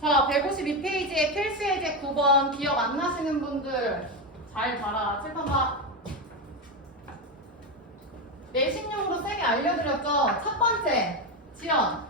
자, 152페이지에 필수 예제 9번 기억 안 나시는 분들 잘 봐라. 칠판 봐. 내신용으로 세게 알려드렸죠? 첫 번째, 지연.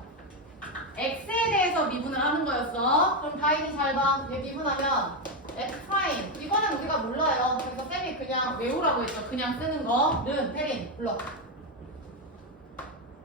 x에 대해서 미분을 하는 거였어. 그럼 다인이 잘 봐. 얘 미분하면 x 프라임. 이거는 우리가 몰라요. 그래서 쌤이 그냥 외우라고 했죠. 그냥 쓰는 거. 는, 태린, 불러.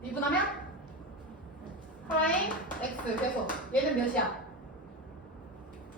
미분하면 프라임 x. 계속. 얘는 몇이야?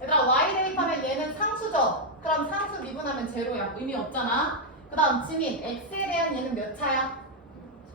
얘들아, y 대입하면 얘는 상수죠? 그럼 상수 미분하면 제로야. 의미 없잖아. 그 다음 지민, x에 대한 얘는 몇 차야?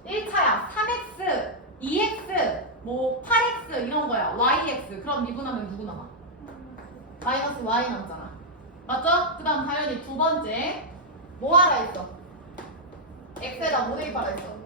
1차야. 3x, 2x, 뭐 8x 이런 거야. yx. 그럼 미분하면 누구 남아? 마이너스 y 남잖아. 맞죠? 그 다음 당연히 두 번째 뭐 하라 했어? x에다 뭐 대입하라 했어?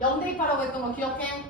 0 대입하라고 했던 거 기억해?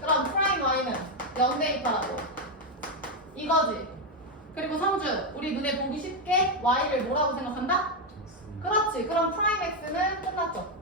그럼 프라임 y는 0 대입하라고 이거지. 그리고 성주, 우리 눈에 보기 쉽게 y를 뭐라고 생각한다? 그렇지. 그럼 프라임 x는 끝났죠.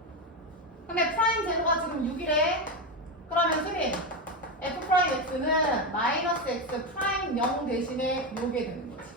근데 프라임 제로가 지금 6이래. 그러면 수빈, f 프라임 x는 마이너스 x 프라임 0 대신에 요게 되는 거지.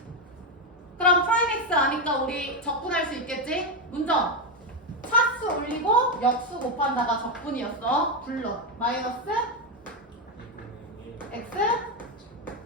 그럼 프라임 x 아니까 우리 적분할 수 있겠지? 문정. 차수 올리고 역수 곱한다가 적분이었어. 불러. 마이너스 x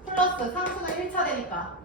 플러스 상수는 1차 되니까.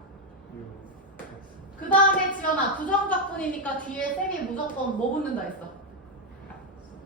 그 다음에 지연아, 부정적분이니까 뒤에 쌤이 무조건 뭐 붙는다 했어?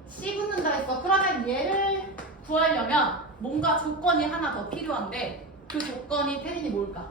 C 붙는다 했어. 그러면 얘를 구하려면 뭔가 조건이 하나 더 필요한데 그 조건이 태린이 뭘까?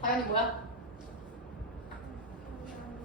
다현이 뭐야?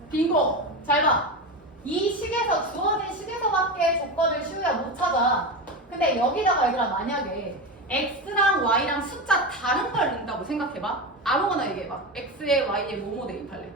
빙고! 잘 봐. 이 식에서 주어진 식에서밖에 조건을 시우야 못 찾아. 근데 여기다가 얘들아 만약에 x랑 y랑 숫자 다른 걸 넣는다고 생각해봐. 아무거나 얘기해봐. x에 y에 뭐뭐 대입할래?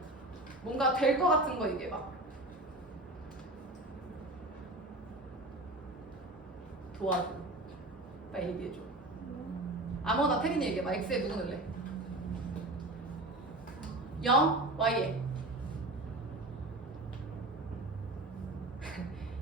뭔가 될 것 같은 거 얘기해봐. 도와줘. 나 얘기해줘. 아무거나 태린이 얘기해봐. x에 누구 넣을래? 0, y에.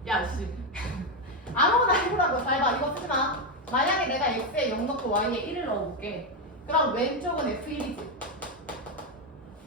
야, 씨. 아무거나 해보라고. 잘 봐. 이거 쓰지 마. 만약에 내가 x에 0 넣고 y에 1을 넣어볼게. 그럼 왼쪽은 f1이지.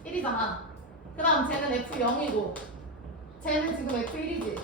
1이잖아. 그 다음 쟤는 f0이고 쟤는 지금 f1이지.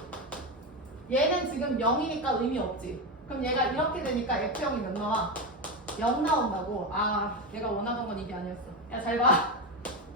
얘는 지금 0이니까 의미 없지. 그럼 얘가 이렇게 되니까 f0이 몇 나와? 0 나온다고. 아, 내가 원하던 건 이게 아니었어. 야, 잘 봐.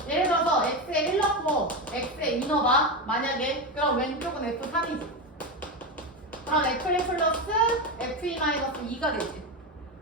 예를 들어서 x에 1 넣고 x에 2 넣어봐. 만약에. 그럼 왼쪽은 f3이지. 그럼 f1 플러스 f2-2가 되지.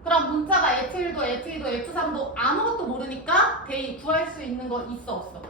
그럼 문자가 f1도 f2도 f3도 아무것도 모르니까 대입 구할 수 있는 거 있어 없어?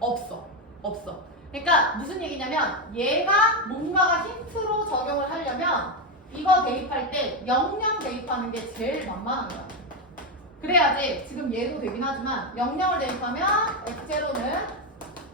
없어. 없어. 그러니까 무슨 얘기냐면 얘가 뭔가가 힌트로 적용을 하려면 이거 대입할 때 00 대입하는 게 제일 만만한 거야. 그래야지. 지금 얘도 되긴 하지만 00을 대입하면 f0는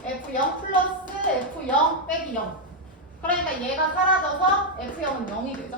f0 플러스 f0 빼기 0. 그러니까 얘가 사라져서 f0은 0이 되죠.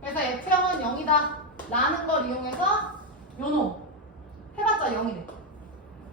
그래서 f0은 0이다 라는 걸 이용해서 요놈 해봤자 0이네.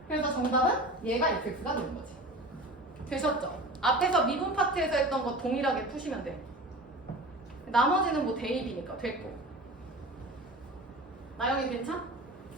그래서 정답은 얘가 fx가 되는 거지. 되셨죠? 앞에서 미분 파트에서 했던 거 동일하게 푸시면 돼. 나머지는 뭐 대입이니까 됐고. 나영이 괜찮?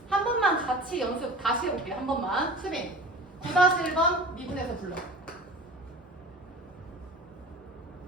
한 번만 같이 연습 다시 해볼게. 한 번만. 수빈 9-1번 미분해서 불러.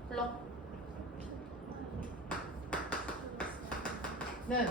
불러. 는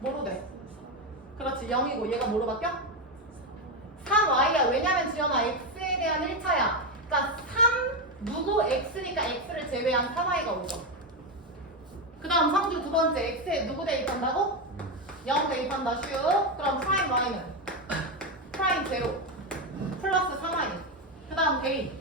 뭐로 돼? 그렇지. 0이고 얘가 뭐로 바뀌어? 3y야. 왜냐면 지연아 x에 대한 1차야. 그러니까 3 누구 x니까 x를 제외한 3y가 오죠. 그 다음 성주 두 번째 x에 누구 대입한다고? 0 대입한다. 슈. 그럼 프라임 y는 프라임 제로 플러스 3y. 그 다음 대입.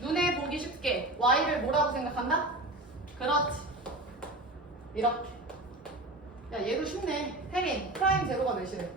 눈에 보기 쉽게 y를 뭐라고 생각한다? 그렇지. 이렇게. 야, 얘도 쉽네. 태린, 프라임 제로가 몇이래?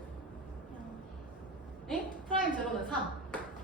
응? 프라임 제로는 3.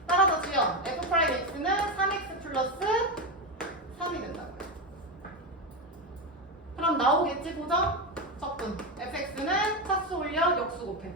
따라서 지연, f 프라임 x는 3x 플러스 3이 된다고. 그럼 나오겠지, 보정? 적분. fx는 차수 올려 역수 곱해.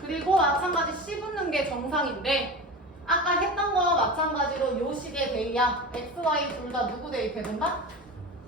그리고 마찬가지 c 붙는 게 정상인데 아까 했던 거 마찬가지로 요 식의 대입이야. x, y 둘 다 누구 대입해준다?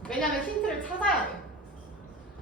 왜냐면 힌트를 찾아야 돼.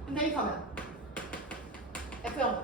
근데 대입하면 F0은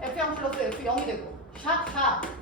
F0 플러스 F0이 되고 샵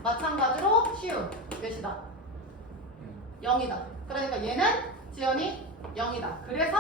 마찬가지로 쉬운 몇이다? 0이다. 그러니까 얘는 지연이 0이다. 그래서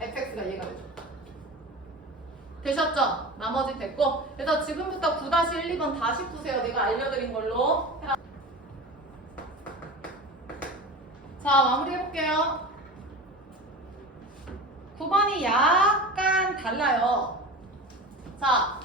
fx가 얘가 되죠. 되셨죠? 나머지 됐고. 그래서 지금부터 9-1, 2번 다시 푸세요. 내가 알려드린 걸로. 자, 마무리 해볼게요. 9번이 약간 달라요. 자,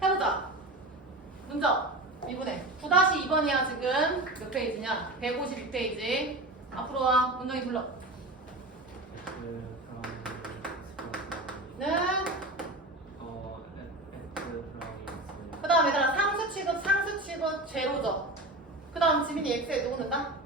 해보자. 문제 미분해. 9-2번이야 지금. 몇 페이지냐? 152페이지. 앞으로 와. 문정이 불러. 는 그 다음 얘들아 상수 취급 제로죠. 그 다음 지민이 x에 누구 넣는다?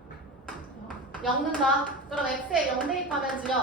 0 넣는다. 그럼 x에 0 대입하면 지금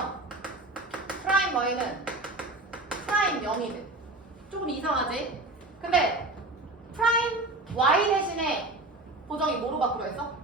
프라임 y는 프라임 0이 돼. 조금 이상하지? 근데 프라임 y 대신에 보정이 뭐로 바꾸려 했어?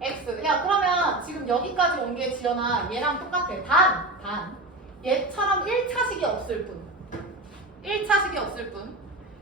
x. 야 그러면 지금 여기까지 온 게 지연아 얘랑 똑같아. 단 얘처럼 1차식이 없을 뿐. 1차식이 없을 뿐.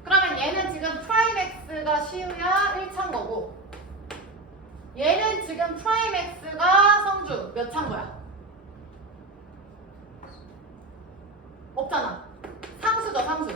그러면 얘는 지금 프라임 x가 시우야 1차인 거고 얘는 지금 프라임 x가 성주 몇 차인 거야? 없잖아. 상수죠, 상수.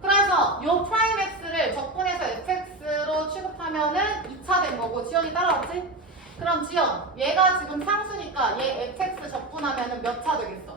그래서 요 프라임 x를 적분해서 fx로 취급하면은 2차 된 거고 지연이 따라왔지? 그럼 지연, 얘가 지금 상수니까 얘 fx 적분하면은 몇 차 되겠어?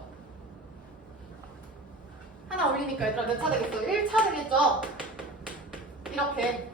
하나 올리니까 얘들아 몇 차 되겠어? 1차 되겠죠? 이렇게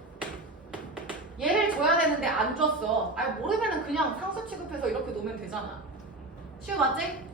얘를 줘야 되는데 안 줬어. 아니 모르면은 그냥 상수 취급해서 이렇게 놓으면 되잖아. 쉬워 맞지?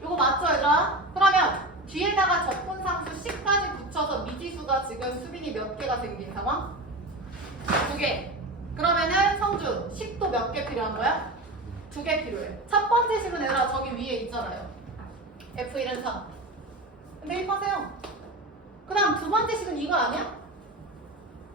이거 맞죠 얘들아? 그러면 뒤에다가 적분 상수 C까지 붙여서 미지수가 지금 수빈이 몇 개가 생긴 상황? 2개. 그러면은 성주 식도 몇 개 필요한 거야? 2개 필요해. 첫 번째 식은 얘들아 저기 위에 있잖아요. F1은 3. 근데 1%세요. 그 다음 두 번째 식은 이거 아니야?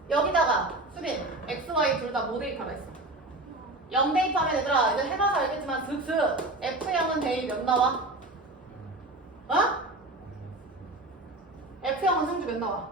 여기다가 수빈 x, y 둘 다 뭐 대입하라 했어? 0 대입하면 얘들아 이제 해봐서 알겠지만 슥슥 F0은 대입 몇 나와? 어? F0은 성주 몇 나와?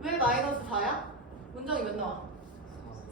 왜 마이너스 4야? 문정이 몇 나와?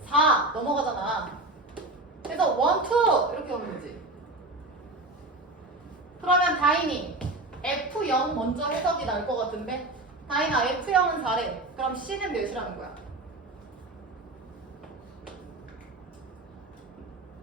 4 넘어가잖아. 그래서 1, 2 이렇게 오면 되지. 그러면 다인이 F0 먼저 해석이 날 것 같은데 다인아 F0은 4래. 그럼 C는 몇이라는 거야?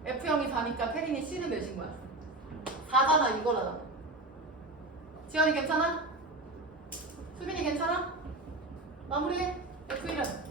F0이 4니까 태린이 C는 몇인 거야? 4잖아 이거라잖아. 지연이 괜찮아? 수빈이 괜찮아? 마무리해. F1은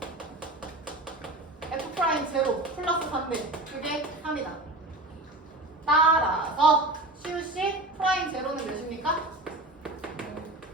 F' 제로 플러스 3대 그게 3이다. 따라서 시우씨 프라임 제로는 몇입니까?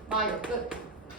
마이너 끝.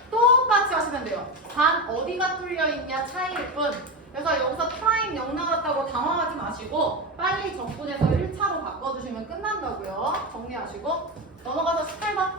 똑같이 하시면 돼요. 단 어디가 뚫려있냐 차이일 뿐. 그래서 여기서 프라임 0 나왔다고 당황하지 마시고 빨리 적분해서 1차로 바꿔주시면 끝난다고요. 정리하시고 넘어가서 18번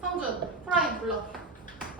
성준 프라임 불러.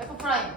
F 프라임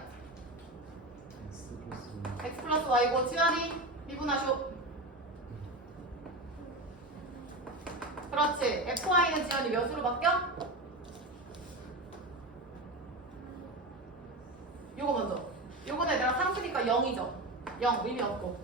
X 플러스 Y고 지환이 미분하쇼. 그렇지. FY는 지연이 몇으로 바뀌어? 요거 먼저. 요거는 내가 상수니까 0이죠. 0 의미 없고.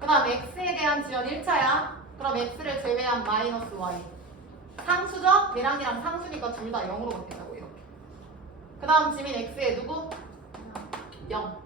그 다음 X에 대한 지연 1차야. 그럼 X를 제외한 마이너스 Y. 상수죠? 얘랑 상수니까 둘 다 0으로 바뀐다고 이렇게. 그 다음 지민 X에 누구? 0.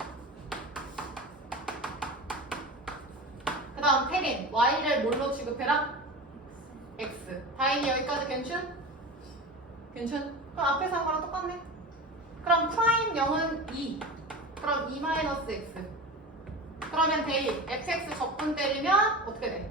그 다음 태린 Y를 뭘로 취급해라? X. 다행히 여기까지 괜춘? 괜춘? 그럼 앞에서 한 거랑 똑같네. 그럼 프라임 0은 2. 그럼 2-x. 그러면 대입 fx 적분 때리면 어떻게 돼?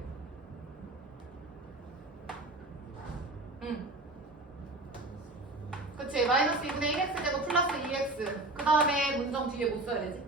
그치. 마이너스 2분의 1x 제곱 플러스 2x. 그 다음에 문정 뒤에 뭐 써야 되지?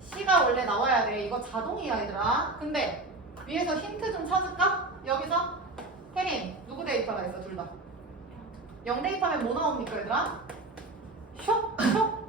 C가 원래 나와야 돼. 이거 자동이야 얘들아. 근데 위에서 힌트 좀 찾을까? 여기서 태린 누구 대입하라 했어? 둘 다 0 대입하면 뭐 나옵니까 얘들아? 쇽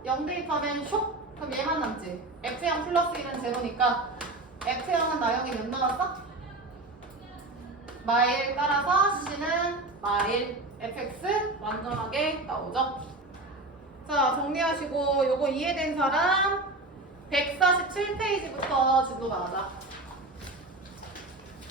0 대입하면 쇽. 그럼 얘만 남지. F0 플러스 1은 제로니까 F0은 나영이 몇 나왔어? 마일 따라서 C는 마일 fx 완전하게 나오죠. 자, 정리하시고 요거 이해된 사람 147페이지부터 진도 나가자.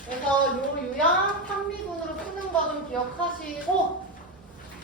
그래서 요 유형 판미분으로 푸는 거 좀 기억하시고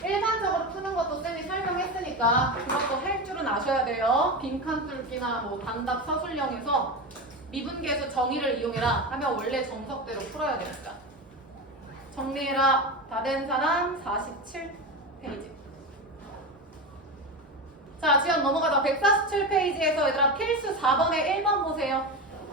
일반적으로 푸는 것도 쌤이 설명했으니까 그것도 할 줄은 아셔야 돼요. 빈칸 뚫기나 뭐 단답 서술형에서 미분계수 정의를 이용해라 하면 원래 정석대로 풀어야 되니까. 정리해라. 다 된 사람 47페이지. 자, 지연 넘어가자. 147페이지에서 얘들아 필수 4번에 1번 보세요.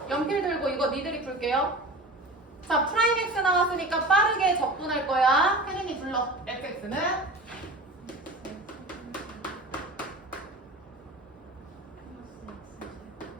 연필 들고 이거 니들이 풀게요. 자, 프라임 x 나왔으니까 빠르게 적분할 거야. 혜린이 불러. fx는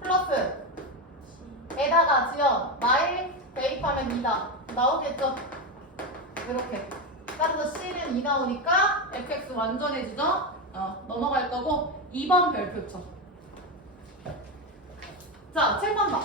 플러스 에다가 지연 마일 대입하면 2다. 나오겠죠? 이렇게. 따라서 C는 2 나오니까 fx 완전해지죠? 넘어갈 거고 2번 별표 쳐. 자, 7번 봐.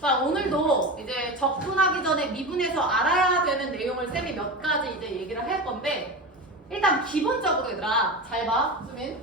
자, 오늘도 이제 적분하기 전에 미분에서 알아야 되는 내용을 쌤이 몇 가지 이제 얘기를 할 건데 일단 기본적으로 얘들아 잘 봐. 수민.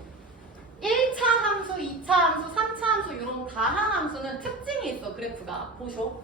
1차 함수, 2차 함수, 3차 함수 이런 다항 함수는 특징이 있어. 그래프가. 보쇼.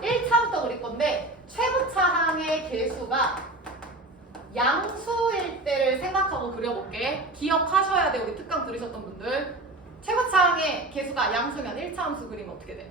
1차부터 그릴 건데 최고차항의 개수가 양수일 때를 생각하고 그려볼게. 기억하셔야 돼. 우리 특강 들으셨던 분들. 최고차항의 개수가 양수면 1차 함수 그리면 어떻게 돼?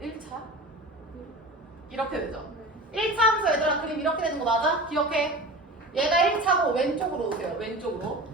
1차? 이렇게 되죠. 1차 함수 얘들아 그림 이렇게 되는 거 맞아? 기억해. 얘가 1차고 왼쪽으로 오세요. 왼쪽으로.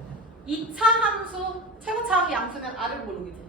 2차 함수 최고차항이 양수면 R을 모르겠지.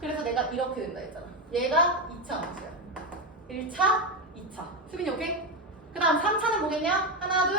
그래서 내가 이렇게 된다 했잖아. 얘가 2차 함수야. 1차, 2차. 수빈이 오케이? 그 다음 3차는 뭐겠냐? 하나, 둘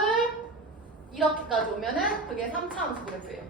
이렇게까지 오면은 그게 3차 함수 그래프예요.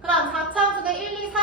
그 다음 4차 함수는 1, 2, 3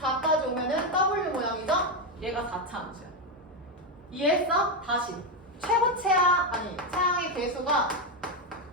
4까지 오면은 W 모양이죠? 얘가 4차 함수야. 이해했어? 다시. 차항의 개수가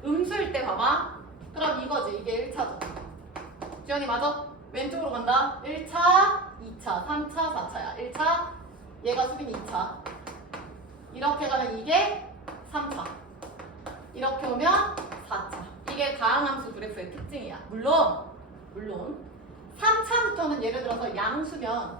음수일 때 봐봐. 그럼 이거지. 이게 1차죠. 지연이 맞아? 왼쪽으로 간다. 1차, 2차, 3차, 4차야. 1차, 얘가 수빈이 2차. 이렇게 가면 이게 3차. 이렇게 오면 4차. 이게 다항함수 그래프의 특징이야. 물론 3차부터는 예를 들어서 양수면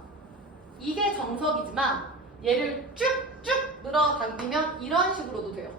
이게 정석이지만 얘를 쭉쭉 늘어당기면 이런 식으로도 돼요.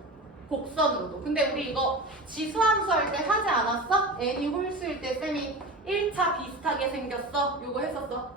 곡선으로도. 근데 우리 이거 지수함수 할 때 하지 않았어? n이 홀수일 때 쌤이 1차 비슷하게 생겼어. 요거 했었어.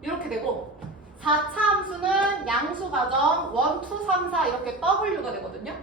이렇게 되고 4차 함수는 양수 과정 1, 2, 3, 4 이렇게 W가 되거든요.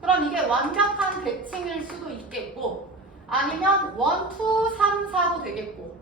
그럼 이게 완벽한 대칭일 수도 있겠고 아니면 1, 2, 3, 4도 되겠고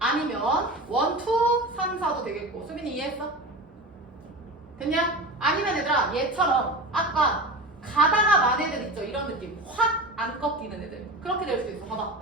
아니면 1, 2, 3, 4도 되겠고. 수빈이 이해했어? 됐냐? 아니면 얘들아 얘처럼 아까 가다가 만 애들 있죠? 이런 느낌. 확 안 꺾이는 애들. 그렇게 될 수도 있어. 봐봐.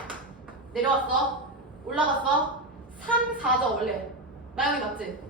내려왔어. 올라갔어. 3, 4죠 원래. 나영이 맞지?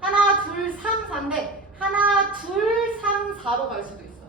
하나, 둘, 3, 4인데 하나, 둘, 3, 4로 갈 수도 있어.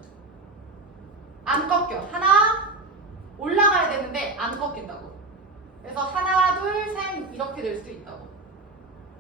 안 꺾여. 하나 올라가야 되는데 안 꺾인다고. 그래서 하나, 둘, 셋 이렇게 될 수도 있다고.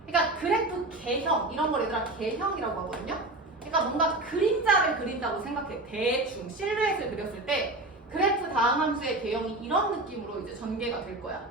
그러니까 그래프 개형 이런 걸 얘들아 개형이라고 하거든요. 그러니까 뭔가 그림자를 그린다고 생각해. 대충 실루엣을 그렸을 때 그래프 다항함수의 개형이 이런 느낌으로 이제 전개가 될 거야.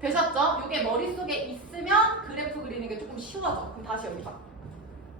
되셨죠? 이게 머릿속에 있으면 그래프 그리는 게 조금 쉬워져. 그럼 다시 여기 봐.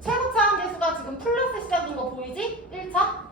최고차항 개수가 지금 플러스 시작인 거 보이지? 1차?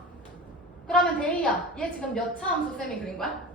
그러면 데이야. 얘 지금 몇 차 함수 쌤이 그린 거야?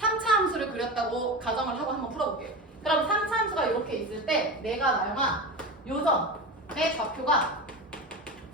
3차 함수를 그렸다고 가정을 하고 한번 풀어볼게. 그럼 3차 함수가 이렇게 있을 때 내가 나영아 요점의 좌표가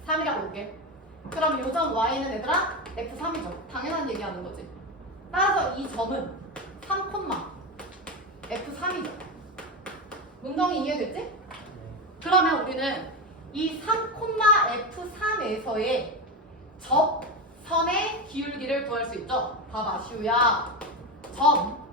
3이라고 볼게. 그럼 요점 y는 얘들아 f3이죠. 당연한 얘기하는 거지. 따라서 이 점은 3, F3이죠. 문정이 이해됐지? 그러면 우리는 이 3, F3에서의 접선의 기울기를 구할 수 있죠. 봐봐, 시우야. 점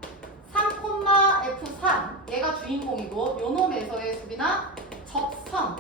3, F3 얘가 주인공이고 요 놈에서의 수비나 접선.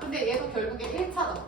근데 얘도 결국에 1차죠.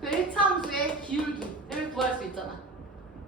그 1차 함수의 기울기를 구할 수 있잖아.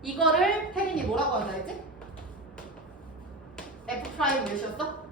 이거를 혜린이 뭐라고 한다 했지? F 프라임 몇이었어?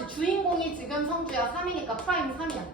그렇지. 주인공이 지금 성주야. 3이니까 프라임 3이야.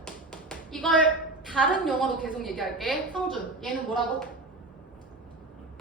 이걸 다른 용어로 계속 얘기할게. 성준, 얘는 뭐라고?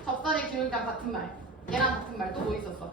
접선의 기울기랑 같은 말. 얘랑 같은 말. 또 뭐 있었어?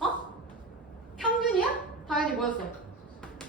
어? 평균이야? 다현이 뭐였어?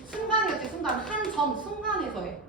순간이었지. 순간. 한 점 순간에서의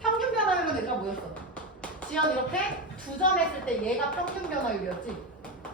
평균 변화율은 얘가 뭐였어? 지연 이렇게 두 점 했을 때 얘가 평균 변화율이었지.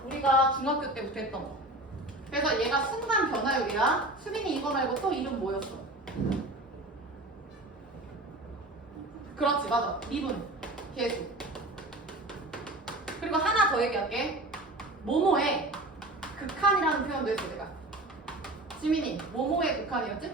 우리가 중학교 때부터 했던 거. 그래서 얘가 순간 변화율이야. 수빈이 이거 말고 또 이름 뭐였어? 그렇지, 맞아. 미분, 계수. 그리고 하나 더 얘기할게. 모모의 극한이라는 표현도 했어, 내가. 지민이, 모모의 극한이었지?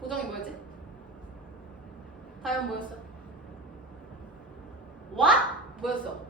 보정이 뭐였지? 다현 뭐였어? What? 뭐였어?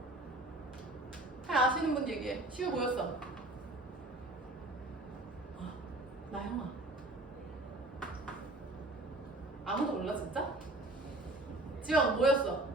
잘 아시는 분 얘기해. 시우 뭐였어? 나영아. 아무도 몰라 진짜? 지연 뭐였어?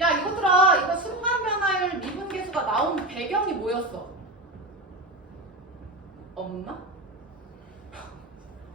야 이것들아, 이거 순간 변화율 미분 계수가 나온 배경이 뭐였어? 없나?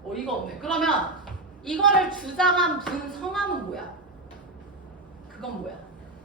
어이가 없네. 그러면 이거를 주장한 분 성함은 뭐야? 그건 뭐야?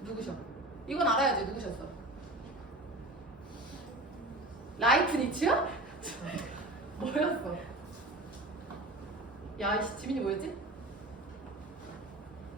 누구셔? 이건 알아야지. 누구셨어? 라이프니츠야? 뭐였어? 야, 이씨, 지민이 뭐였지?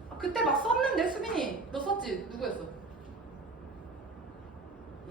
아, 그때 막 썼는데, 수빈이. 너 썼지? 누구였어?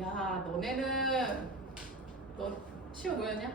야, 너네는. 너, 시우 뭐였냐?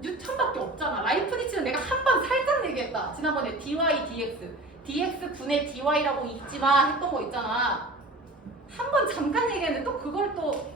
뉴턴밖에 없잖아. 라이프니츠는 내가 한 번 살짝 얘기했다. 지난번에 dy, dx. dx 분의 dy라고 읽지마 했던 거 있잖아. 한 번 잠깐 얘기했는데 또 그걸 또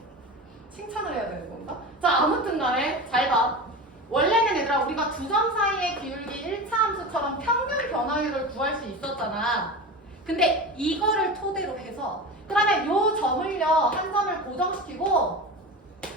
칭찬을 해야 되는 건가? 자, 아무튼 간에 잘 봐. 원래는 얘들아 우리가 두 점 사이의 기울기 1차 함수처럼 평균 변화율을 구할 수 있었잖아. 근데 이거를 토대로 해서 그다음에 요 점을요 한 점을 고정시키고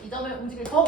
이 점을 움직일 점,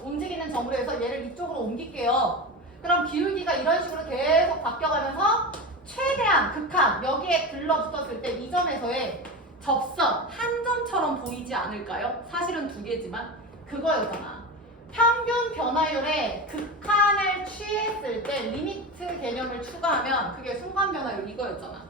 움직이는 점으로 해서 얘를 이쪽으로 옮길게요. 그럼 기울기가 이런 식으로 계속 바뀌어가면서 최대한 극한 여기에 들러붙었을 때 이 점에서의 접선 한 점처럼 보이지 않을까요? 사실은 두 개지만 그거였잖아. 평균 변화율에 극한을 취했을 때 리미트 개념을 추가하면 그게 순간 변화율 이거였잖아.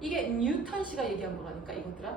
이게 뉴턴 씨가 얘기한 거라니까 이것들아.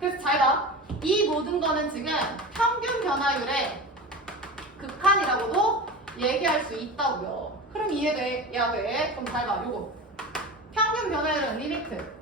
그래서 잘 봐. 이 모든 거는 지금 평균 변화율의 극한이라고도 얘기할 수 있다고요. 그럼 이해돼야 돼. 그럼 잘 봐. 요거 평균 변화율은 리미트.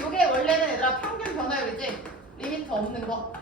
요게 원래는 얘들아 평균 변화율이지 리미트 없는 거.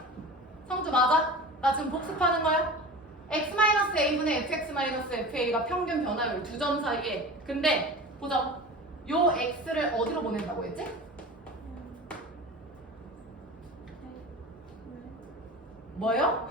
성주 맞아? 나 지금 복습하는 거야? x-a분의 fx-fa가 평균 변화율 두 점 사이에. 근데 보자. 요 x를 어디로 보낸다고 했지? 뭐요?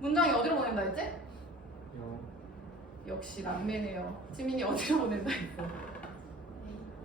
문장이 어디로 보낸다 했지? 역시 남매네요. 지민이 어디로 보낸다 했어?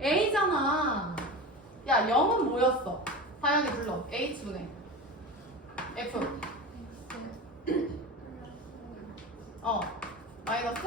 A잖아. 야 0은 뭐였어? 다현이 불러. H분의 F. 마이너스?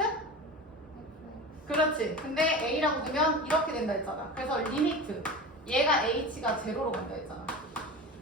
그렇지. 근데 A라고 두면 이렇게 된다 했잖아. 그래서 리미트. 얘가 H가 제로로 간다 했잖아.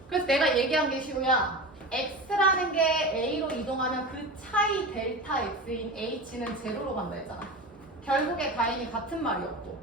그래서 내가 얘기한 게 시우야. X라는 게 A로 이동하면 그 차이 델타 X인 H는 제로로 간다 했잖아. 결국에 다행히 같은 말이었고.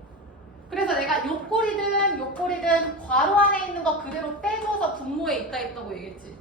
그래서 내가 요꼴이든 괄호 안에 있는 거 그대로 빼줘서 분모에 있다 했다고 얘기했지.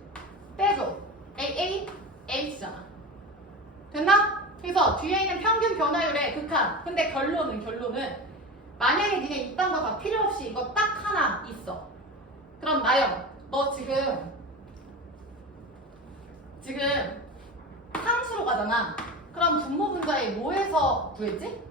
빼줘. A, H잖아. 됐나? 그래서 뒤에 있는 평균 변화율의 극한. 근데 결론은 만약에 니네 이딴 거 다 필요 없이 이거 딱 하나 있어. 그럼 나영, 너 지금 상수로 가잖아. 그럼 분모 분자에 뭐해서 구했지?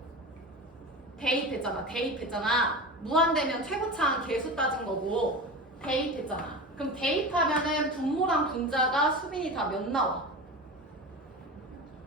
대입했잖아. 무한대면 최고차항 계수 따진 거고 대입했잖아. 그럼 대입하면은 분모랑 분자가 수빈이 다 몇 나와?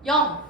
0.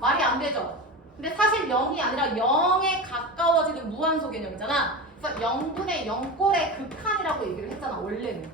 말이 안 되죠? 근데 사실 0이 아니라 0에 가까워지는 무한소 개념이잖아. 그래서 0분의 0꼴의 극한이라고 얘기를 했잖아, 원래는.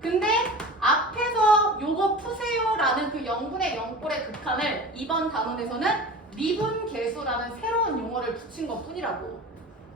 근데 앞에서 요거 푸세요라는 그 0분의 0꼴의 극한을 이번 단원에서는 미분 계수라는 새로운 용어를 붙인 것 뿐이라고.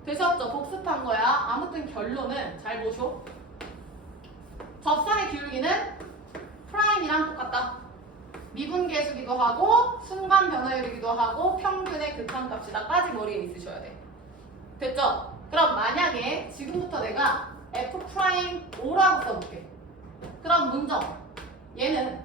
되셨죠? 복습한 거야. 아무튼 결론은 잘 보쇼. 접선의 기울기는 프라임이랑 미분계수기도 하고 순간 변화율이기도 하고 평균의 극한값이다까지 머리에 있으셔야 돼. 됐죠? 그럼 만약에 지금부터 내가 F'O라고 써볼게. 그럼 문정. 얘는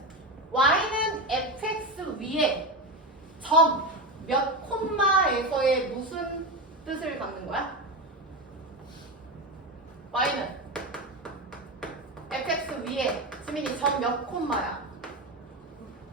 Y는 fx 위에 점 몇 콤마에서의 무슨 뜻을 갖는 거야? Y는 fx 위에 지민이 점 몇 콤마야?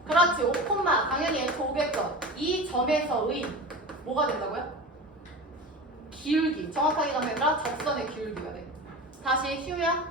그렇지 5 콤마 당연히 F5겠죠. 이 점에서의 뭐가 된다고요? 기울기. 정확하게 가면 접선의 기울기가 돼. 다시 휴야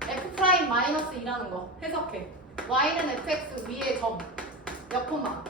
F'-2라는 거 해석해. Y는 fx 위에 점 몇 콤마?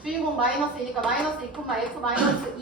주인공 마이너스이니까 마이너스 2 콤마 F 마이너스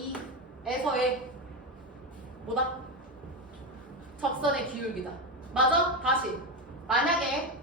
2에서의 뭐다? 접선의 기울기다. 맞아? 다시 만약에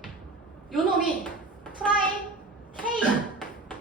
요놈이 프라임 K야.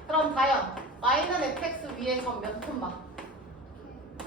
그럼 과연 Y는 fx 위에 점 몇 콤마?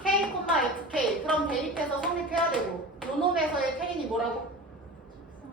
K, FK. 그럼 대입해서 성립해야 되고 요놈에서의 K는 뭐라고?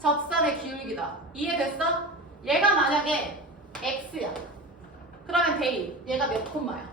접선의 기울기다. 이해됐어? 얘가 만약에 X야. 그러면 대입. 얘가 몇 콤마야?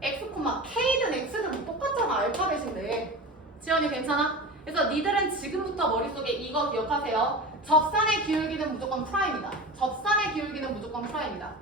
X 콤마. K든 X든 뭐 똑같잖아. 알파벳인데. 지연이 괜찮아? 그래서 니들은 지금부터 머릿속에 이거 기억하세요. 접선의 기울기는 무조건 프라임이다. 접선의 기울기는 무조건 프라임이다.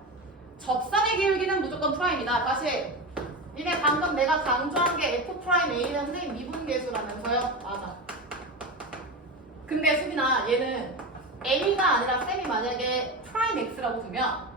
접선의 기울기는 무조건 프라임이다. 다시 이게 방금 내가 강조한 게 F'A는 미분계수라면서요? 맞아. 근데 수빈아 얘는 A가 아니라 쌤이 만약에 프라임 X라고 두면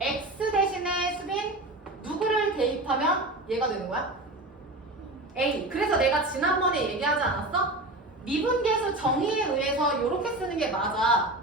X 대신에 수빈 누구를 대입하면 얘가 되는 거야? A. 그래서 내가 지난번에 얘기하지 않았어? 미분계수 정의에 의해서 이렇게 쓰는 게 맞아.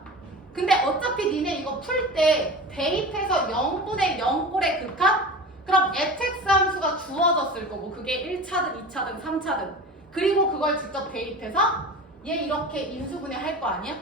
근데 어차피 니네 이거 풀 때 대입해서 0분의 0꼴의 극한? 그럼 fx 함수가 주어졌을 거고 그게 1차든 2차든 3차든 그리고 그걸 직접 대입해서 얘 이렇게 인수분해 할 거 아니야?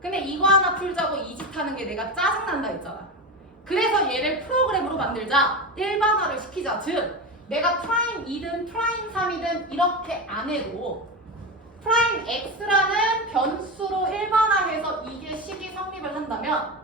근데 이거 하나 풀자고 이 짓 하는 게 내가 짜증난다 했잖아. 그래서 얘를 프로그램으로 만들자. 일반화를 시키자. 즉 내가 프라임 2든 프라임 3이든 이렇게 안 해도 프라임 x라는 변수로 일반화해서 이게 식이 성립을 한다면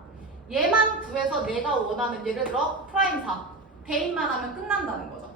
얘만 구해서 내가 원하는 예를 들어 프라임 4 대입만 하면 끝난다는 거죠.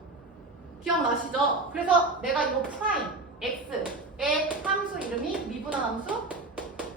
기억나시죠? 그래서 내가 이거 프라임 x의 함수 이름이 미분한 함수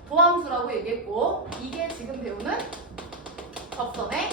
도함수라고 얘기했고 이게 지금 배우는 접선의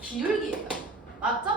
기울기예요. 맞죠?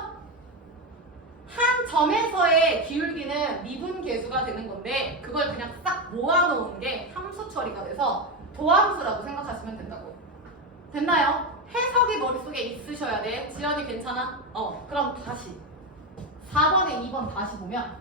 한 점에서의 기울기는 미분계수가 되는 건데 그걸 그냥 싹 모아놓은 게 함수 처리가 돼서 도함수라고 생각하시면 된다고. 됐나요? 해석이 머릿속에 있으셔야 돼. 지연이 괜찮아? 그럼 다시 4번에 2번 다시 보면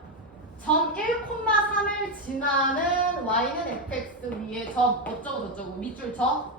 점 1,3을 지나는 y는 fx 위에 점 어쩌고 저쩌고 밑줄 쳐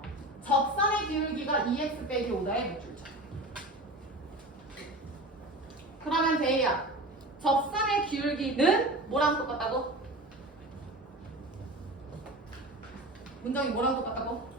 접선의 기울기가 2x 빼기 5다의 밑줄 쳐. 그러면 대희야 접선의 기울기는 뭐랑 똑같다고? 문정이 뭐랑 똑같다고?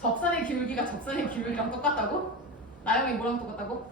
접선의 기울기가 접선의 기울기랑 똑같다고? 나영이 뭐랑 똑같다고?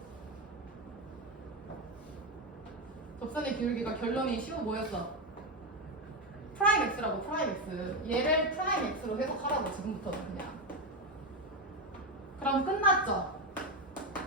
접선의 기울기가 결론이 15뭐였어? 프라임 x라고 프라임 x. 얘를 프라임 x로 해석하라고 지금부터는 그냥. 그럼 끝났죠?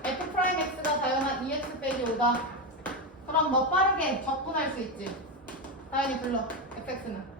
f 프라임 x가 다연한 2x 빼기 5다. 그럼 너 빠르게 적분할 수 있지? 다연이 불러. fx는.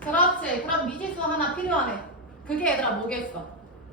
그렇지. 그럼 미지수 하나 필요하네. 그게 얘들아 뭐겠어?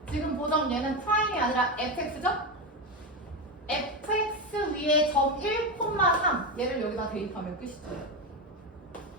지금 보정 얘는 프라임이 아니라 fx죠? fx 위에 점 1,3 얘를 여기다 대입하면 끝이죠.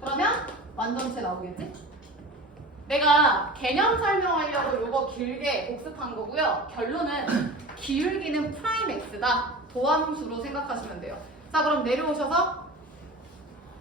그러면 완전체 나오겠지? 내가 개념 설명하려고 요거 길게 복습한 거고요. 결론은 기울기는 프라임 x다. 도함수로 생각하시면 돼요. 자 그럼 내려오셔서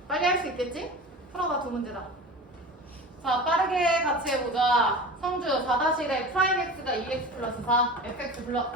빨리 할 수 있겠지? 풀어봐 두 문제다. 자 빠르게 같이 해보자. 성주 4-1에 프라임 x가 2x 플러스 4 fx 불러.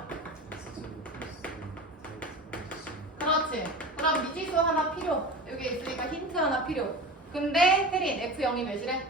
그렇지. 그럼 미지수 하나 필요. 여기 있으니까 힌트 하나 필요. 근데 혜린 f0이 몇이래?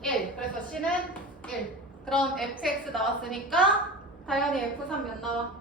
1. 그래서 c는 1. 그럼 fx 나왔으니까 다현이 f3 몇 나와?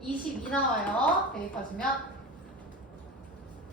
22 나와요. 대입하시면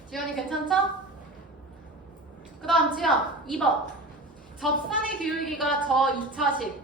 지연이 괜찮죠? 그 다음 지연 2번 접선의 기울기가 저 2차식.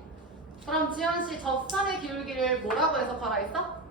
그럼 지연씨 접선의 기울기를 뭐라고 해석하라 했어?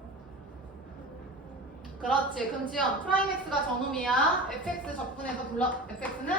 그렇지. 그럼 지연 프라임 x가 저놈이야. fx 적분해서 불러. fx는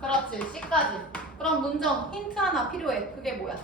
그렇지. c까지. 그럼 문정 힌트 하나 필요해. 그게 뭐야?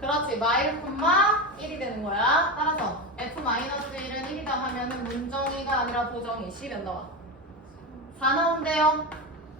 그렇지. 마일 콤마 1이 되는 거야. 따라서 f-1은 1이다 하면은 문정이가 아니라 보정이. C 몇 나와? 4 나온대요.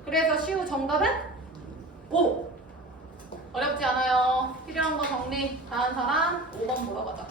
그래서 시우 정답은 5. 어렵지 않아요. 필요한 거 정리 다 한 사람 5번 보러 가자.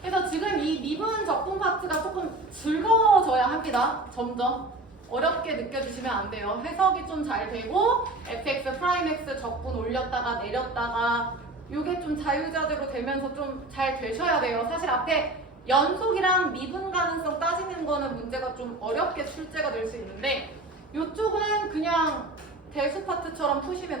그래서 지금 이 미분 적분 파트가 조금 즐거워져야 합니다. 점점 어렵게 느껴지시면 안 돼요. 해석이 좀 잘 되고 fx 프라임 x 적분 올렸다가 내렸다가 이게 좀 자유자재로 되면서 좀 잘 되셔야 돼요. 사실 앞에 연속이랑 미분 가능성 따지는 거는 문제가 좀 어렵게 출제가 될 수 있는데 이쪽은 그냥 대수 파트처럼 푸시면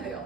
돼요.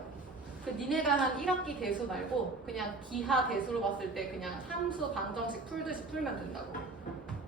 그 니네가 한 1학기 대수 말고 그냥 기하 대수로 봤을 때 그냥 함수 방정식 풀듯이 풀면 된다고.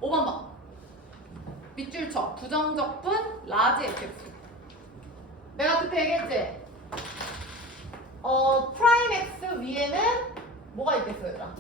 5번 봐. 밑줄 쳐. 부정적분 라지 fx. 내가 그때 얘기했지? 프라임 x 위에는 뭐가 있겠어 얘들아?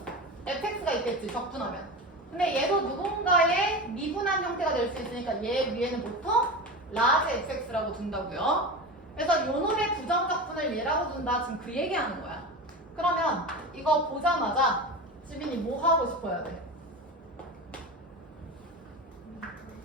fx가 있겠지 적분하면. 근데 얘도 누군가의 미분한 형태가 될 수 있으니까 얘 위에는 보통 라지 fx라고 둔다고요. 그래서 요놈의 부정적분을 얘라고 둔다. 지금 그 얘기하는 거야. 그러면 이거 보자마자 지민이 뭐 하고 싶어야 돼?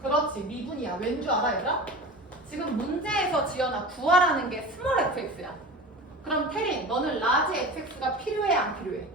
그렇지. 미분이야. 왠 줄 알아 얘들아? 지금 문제에서 지연아 구하라는 게 스몰 fx야. 그럼 태린 너는 라지 fx가 필요해 안 필요해?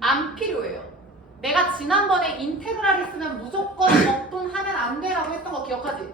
안 필요해요. 내가 지난번에 인테그랄 했으면 무조건 적분하면 안 돼라고 했던 거 기억하지?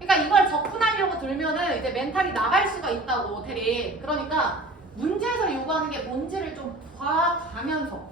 그러니까 이걸 적분하려고 들면은 이제 멘탈이 나갈 수가 있다고 태린. 그러니까 문제에서 요구하는 게 뭔지를 좀 봐가면서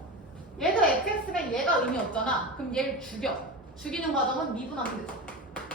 얘도 fx면 얘가 의미 없잖아. 그럼 얘를 죽여. 죽이는 과정은 미분하면 되죠.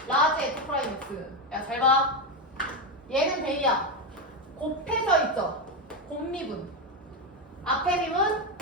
라지 f 프라임 x. 야 잘 봐. 얘는 대이야. 곱해져 있죠. 곱미분. 앞에 미분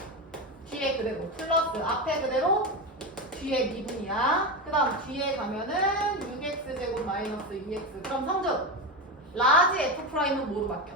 뒤에 그대로 플러스 앞에 그대로 뒤에 미분이야. 그 다음 뒤에 가면은 6x제곱 마이너스 2x. 그럼 성준 라지 f 프라임은 뭐로 바뀌어?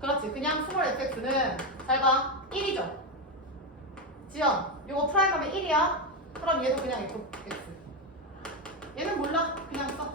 그렇지. 그냥 스몰 fx는 잘 봐. 1이죠. 지연 이거 프라임 하면 1이야. 그럼 얘도 그냥 fx. 얘는 몰라. 그냥 써.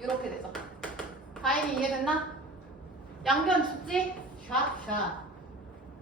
이렇게 되죠. 다행히 이해됐나? 양변 죽지? 샤샤.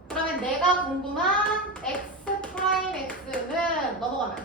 그러면 내가 궁금한 x 프라임 x는 넘어가면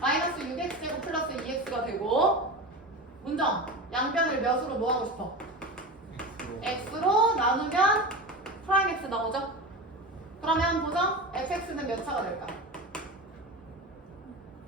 마이너스 6x제곱 플러스 2x가 되고 문정 양변을 몇으로 뭐 하고 싶어? x로 나누면 프라임 x 나오죠? 그러면 보정 fx는 몇 차가 될까?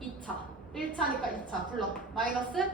2차 1차니까 2차 불러 마이너스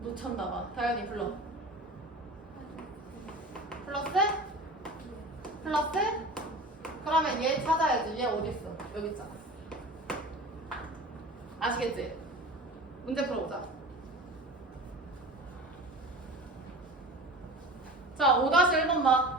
놓쳤나봐. 다현이 불러. 플러스? 플러스? 그러면 얘 찾아야지. 얘 어딨어? 여기 있잖아. 아시겠지? 문제 풀어보자. 자, 5-1번 봐.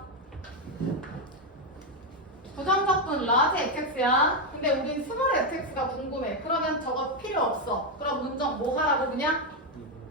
부정적분 라지 fx야. 근데 우린 스몰 fx가 궁금해. 그러면 저거 필요 없어. 그럼 문정 뭐 하라고 그냥?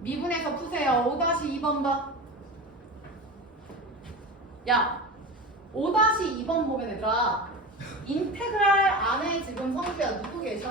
미분해서 푸세요. 5-2번 봐. 야, 5-2번 보면 얘들아 인테그랄 안에 지금 성수야 누구 계셔?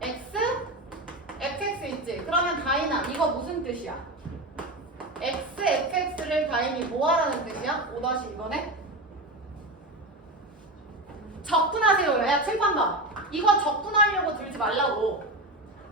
x? fx 있지? 그러면 다인아 이거 무슨 뜻이야? x, fx를 다인이 뭐 하라는 뜻이야? 5-2번에? 적분하세요. 야 칠판 봐. 이거 적분하려고 들지 말라고.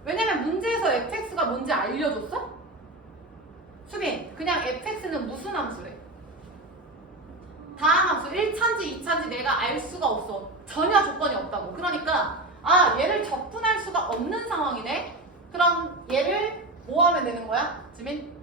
왜냐면 문제에서 fx가 뭔지 알려줬어? 수빈, 그냥 fx는 무슨 함수래? 다항 함수 1차인지 2차인지 내가 알 수가 없어. 전혀 조건이 없다고. 그러니까 아 얘를 적분할 수가 없는 상황이네? 그럼 얘를 뭐 하면 되는 거야? 지민?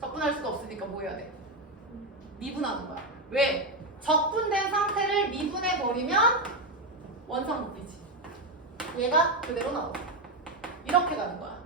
적분할 수가 없으니까 뭐 해야 돼? 미분하는 거야. 왜? 적분된 상태를 미분해버리면 원상복귀지. 얘가 그대로 나와. 이렇게 가는 거야.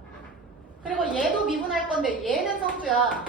그리고 얘도 미분할 건데 얘는 성주야.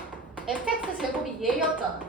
fx 제곱이 얘였잖아.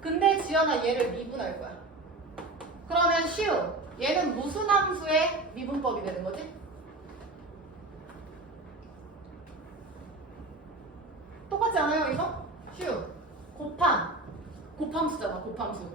근데 지연아 얘를 미분할 거야. 그러면 쉬우. 얘는 무슨 함수의 미분법이 되는 거지? 똑같지 않아요 이거? 쉬우. 곱함수잖아. 곱함수.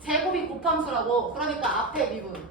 제곱이 곱함수라고. 그러니까 앞에 미분,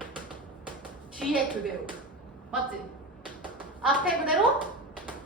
뒤에 그대로. 맞지? 앞에 그대로,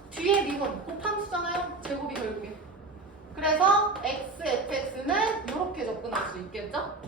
뒤에 미분. 곱함수잖아요. 제곱이 결국에. 그래서 x, fx는 이렇게 접근할 수 있겠죠?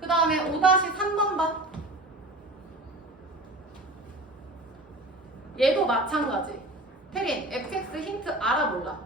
그 다음에 5-3번 봐. 얘도 마찬가지. 태린, fx 힌트 알아 몰라?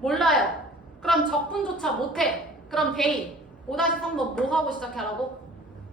몰라요. 그럼 적분조차 못해. 그럼 베이 5-3번 뭐 하고 시작하라고?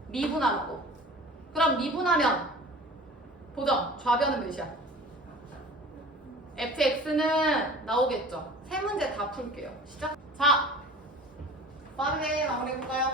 미분하라고. 그럼 미분하면 보정, 좌변은 몇이야? fx는 나오겠죠. 세 문제 다 풀게요. 시작. 자, 빠르게 마무리해볼까요?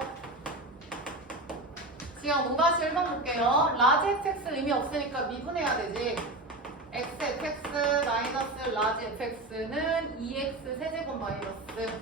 지금 5-1번 볼게요. 라지 fx 의미 없으니까 미분해야 되지. x fx 마이너스 라지 fx는 2x 세제곱 마이너스.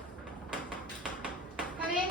혜린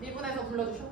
미분해서 불러주쇼.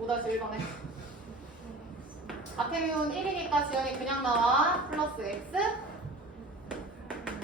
5-1번에 앞에 미분 1이니까 지연이 그냥 나와. 플러스 x.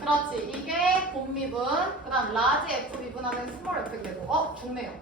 그렇지. 이게 곱미분. 그 다음 라지 f 미분하면 스몰 f가 되고. 죽네요.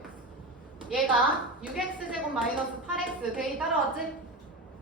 얘가 6x제곱 마이너스 8x 베이 따라왔지?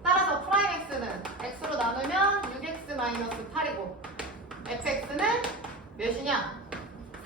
따라서 프라임 x는 x로 나누면 6x 마이너스 8이고 fx는 몇이냐?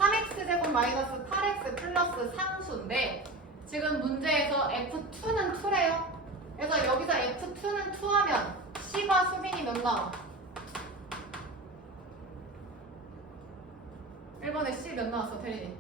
3x제곱 마이너스 8x 플러스 상수인데 지금 문제에서 f2는 2래요. 그래서 여기서 f2는 2 하면 c가 수빈이 몇 나와? 1번에 c 몇 나왔어 태린이?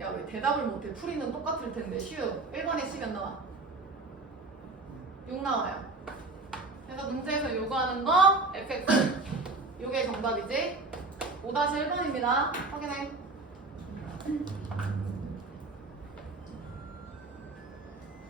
야 왜 대답을 못해? 풀이는 똑같을 텐데. 쉬우. 1번에 c 몇 나와? 6 나와요. 그래서 문제에서 요구하는 거 fx. 요게 정답이지. 5-1번입니다. 확인해.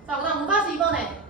자, 그 다음 5-2번에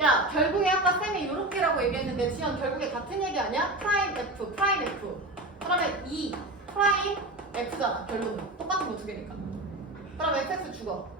야 결국에 아까 쌤이 요렇게라고 얘기했는데 지연 결국에 같은 얘기 아니야? 프라임 f, 프라임 f. 그러면 2 프라임 f잖아. 결론은 똑같은 거 두 개니까. 그럼 fx 죽어.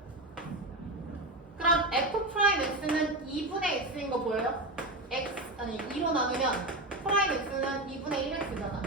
그럼 f 프라임 x는 2분의 x인 거 보여요? x 아니 2로 나누면 프라임 x는 2분의 1x잖아.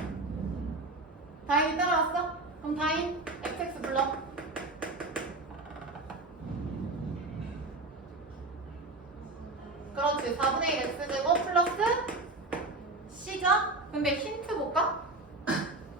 다인이 따라왔어? 그럼 다인 fx 불러. 그렇지. 4분의 1 x제곱 플러스 c죠? 근데 힌트 볼까?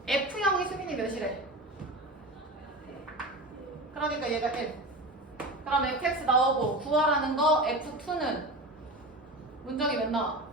F형이 수빈이 몇이래? 그러니까 얘가 1. 그럼 fx 나오고 구하라는 거 f2는 문정이 몇 나와?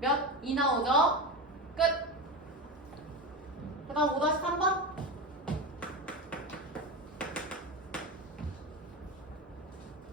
몇? 2 나오죠? 끝! 그 다음 5-3번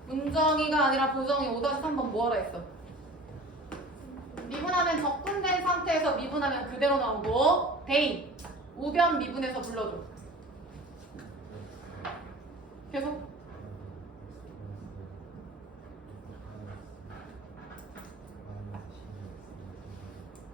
문정이가 아니라 보정이 5-3번 뭐하라 했어? 미분하면 적분된 상태에서 미분하면 그대로 나오고 베이 우변 미분해서 불러줘. 계속.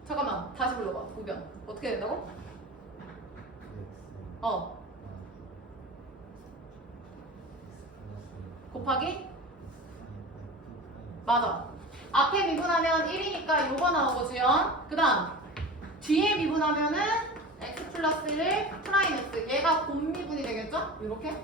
잠깐만 다시 불러봐. 우변 어떻게 된다고? 곱하기? 맞아. 앞에 미분하면 1이니까 요거 나오고 지연. 그 다음 뒤에 미분하면은 x 플러스 1 프라임 x. 얘가 곱미분이 되겠죠? 이렇게.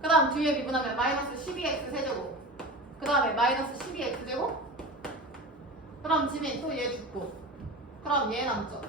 그 다음 뒤에 미분하면 마이너스 12x 세제곱. 그 다음에 마이너스 12x 제곱. 그럼 지민 또 얘 죽고. 그럼 얘 남죠.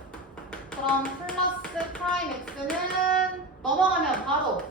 그럼 플러스 프라임 x는 넘어가면 바로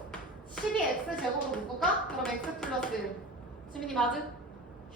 12x 제곱으로 묶을까? 그럼 x 플러스 1. 지민이 맞은?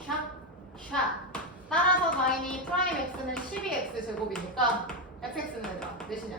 샷, 샷. 따라서 다인이 프라임 x는 12x 제곱이니까 fx는 얘들아 몇이냐?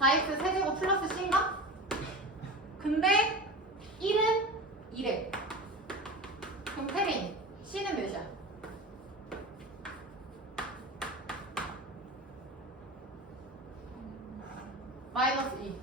4x 세제곱 플러스 c인가? 근데 1은 1에. 그럼 그럼 태민 C는 몇이야? 마이너스 2.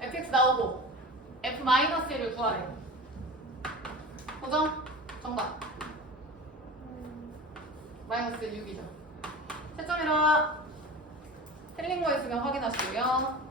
fx 나오고 f 마이너스 1을 구하래. 고정? 정답. 마이너스 6이죠. 채점이라 틀린 거 있으면 확인하시고요.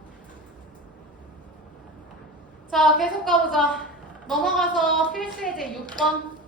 자, 계속 가보자. 넘어가서 필수 예제 6번.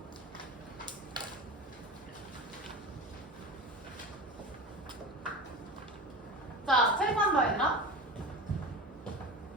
자, 칠판 봐야되나?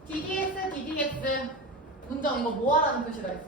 DDX 문정 이거 뭐 하라는 표시가 있어?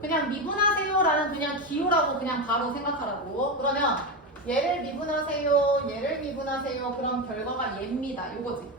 그냥 미분하세요라는 그냥 기호라고 그냥 바로 생각하라고. 그러면 얘를 미분하세요, 얘를 미분하세요. 그럼 결과가 얘입니다. 요거지.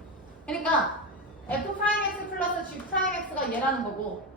그러니까 f'x 플러스 g'x가 얘라는 거고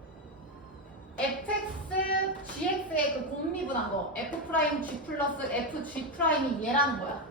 fx, gx의 그 곱미분한 거 f'g 플러스 fg'이 얘라는 거야.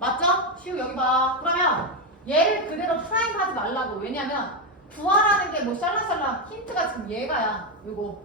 맞죠? 시우 여기 봐. 그러면 얘를 그대로 프라임 하지 말라고. 왜냐면 구하라는 게 뭐 샬라샬라 힌트가 지금 얘가야. 요거.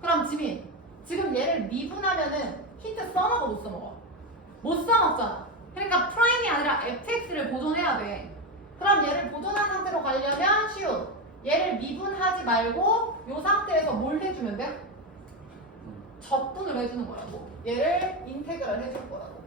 그럼 지민 지금 얘를 미분하면은 힌트 써먹어 못 써먹어? 못 써먹잖아. 그러니까 프라임이 아니라 fx를 보존해야 돼. 그럼 얘를 보존한 상태로 가려면 시우 얘를 미분하지 말고 요 상태에서 뭘 해주면 돼? 적분을 해주는 거라고. 얘를 인테그랄 해줄 거라고.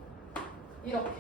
이렇게.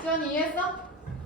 지연이 이해했어?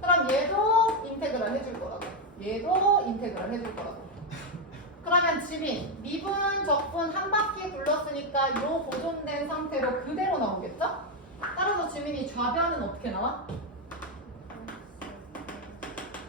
그럼 얘도 인테그랄 해줄 거라고. 얘도 인테그랄 해줄 거라고. 그러면 지민 미분 적분 한 바퀴 굴렀으니까 요 보존된 상태로 그대로 나오겠죠? 따라서 지민이 좌변은 어떻게 나와?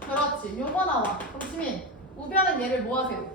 그렇지. 요거 나와. 그럼 지민 우변은 얘를 뭐 하세요?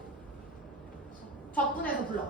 적분해서 불러.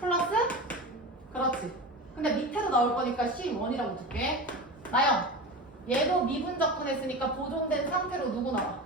플러스? 그렇지. 근데 밑에도 나올 거니까 C1이라고 줄게. 나영 얘도 미분 적분했으니까 보존된 상태로 누구 나와?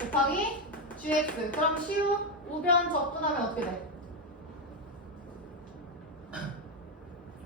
곱하기 gx. 그럼 시우 우변 적분하면 어떻게 돼?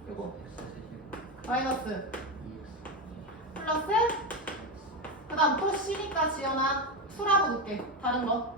요거 마이너스 플러스 그 다음 또 C니까 지연아 2라고 놓을게. 다른 거.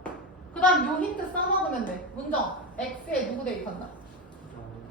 그 다음 요 힌트 써먹으면 돼. 문정 X에 누구 대입한다?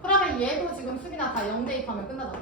그러면 얘도 지금 수빈아 다 0 대입하면 끝나잖아.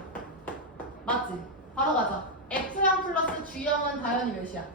맞지? 바로 가자. F0 플러스 G0은 당연히 몇이야?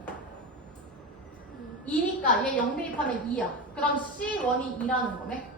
2니까 얘 0 대입하면 2야. 그럼 C1이 2라는 거네.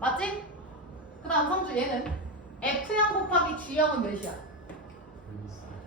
맞지? 그 다음 성주 얘는 F0 곱하기 G0은 몇이야?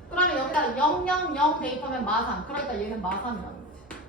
그러면 여기다가 0, 0, 0 대입하면 마삼. 그러니까 얘는 마삼이라는 거지.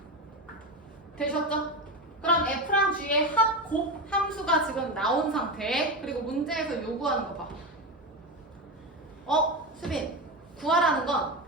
되셨죠? 그럼 F랑 G의 합곱 함수가 지금 나온 상태. 그리고 문제에서 요구하는 거 봐. 수빈 구하라는 건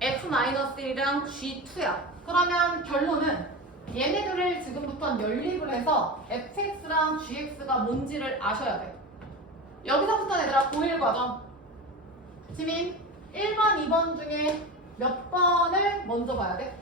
F-1이랑 G2야. 그러면 결론은 얘네들을 지금부터 연립을 해서 fx랑 gx가 뭔지를 아셔야 돼. 여기서부터 얘들아 고1 과정. 지민 1번, 2번 중에 몇 번을 먼저 봐야 돼?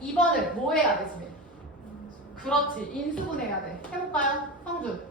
2번을 뭐 해야 돼, 지민? 그렇지. 인수분해해야 돼. 해볼까요? 성준.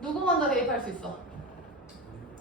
누구 먼저 대입할 수 있어?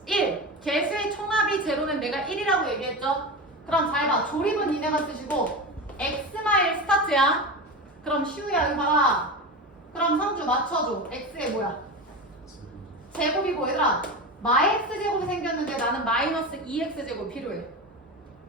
1. 개수의 총합이 제로는 내가 1이라고 얘기했죠? 그럼 잘 봐. 조립은 니네가 쓰시고 x마일 스타트야. 그럼 시우야 이거 봐라. 그럼 성주 맞춰줘. x에 뭐야? 제곱이고 얘들아 마x 제곱이 생겼는데 나는 마이너스 2x 제곱 필요해.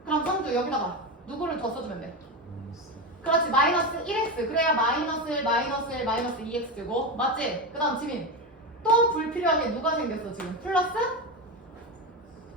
그럼 성주 여기다가 누구를 더 써주면 돼? 그렇지. 마이너스 1x. 그래야 마이너스 1, 마이너스 1, 마이너스 2x 제곱. 맞지? 그 다음 지민 또 불필요하게 누가 생겼어 지금? 플러스?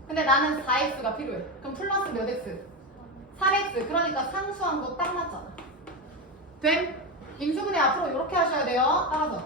근데 나는 4x가 필요해. 그럼 플러스 몇 x? 3x. 그러니까 상수한 거 딱 맞잖아. 됨? 인수분해 앞으로 이렇게 하셔야 돼요. 따라서.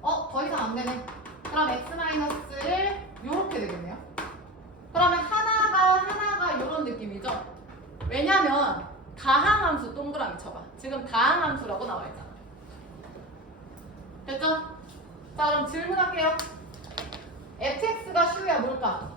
더 이상 안 되네. 그럼 x-를 이렇게 되겠네요. 그러면 하나가 이런 느낌이죠. 왜냐면 가항함수 동그라미 쳐봐. 지금 가항함수라고 나와 있잖아. 됐죠? 자 그럼 질문할게요. fx가 슈야 뭘까?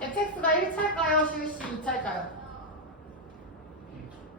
fx가 1차일까요? 슈씨 2차일까요?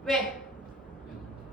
왜?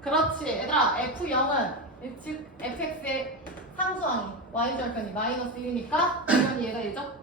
그렇지. 얘들아 f0은 즉 fx의 상수항이 y절편이 마이너스 1이니까 당연히 얘가 얘죠?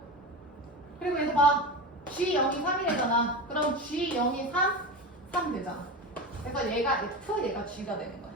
그리고 얘도 봐. g0이 3이래잖아. 그럼 g0이 3 되잖아. 그래서 얘가 f, 얘가 g가 되는 거야.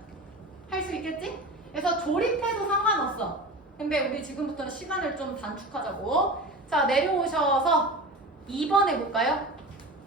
수 있겠지? 그래서 조립해도 상관없어. 근데 우리 지금부터는 시간을 좀 단축하자고. 자, 내려오셔서 2번 해볼까요?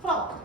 풀어봐.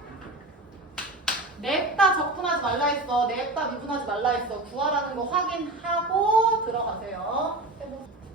냅다 적분하지 말라 했어. 냅다 미분하지 말라 했어. 구하라는 거 확인하고 들어가세요.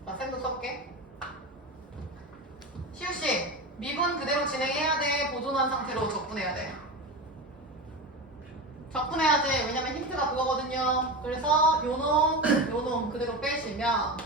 나 쌤도 써볼게. 시우씨, 미분 그대로 진행해야 돼? 보존한 상태로 적분해야 돼? 적분해야지. 왜냐면 힌트가 그거거든요. 그래서 요놈 그대로 빼시면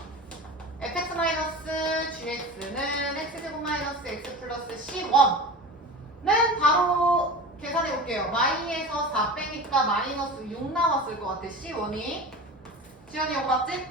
fx-gx는 x제곱 마이너스 x 플러스 c1는 바로 계산해 볼게요. y에서 4 빼니까 마이너스 6 나왔을 것 같아. c1이. 지연이 이거 맞지?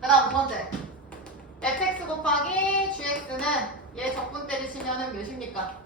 그 다음 두 번째. fx 곱하기 gx는 얘 적분 때리시면은 몇입니까?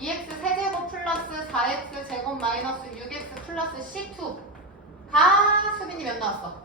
2x 세제곱 플러스 4x 제곱 마이너스 6x 플러스 c2가 수빈이 몇 나왔어?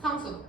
상수.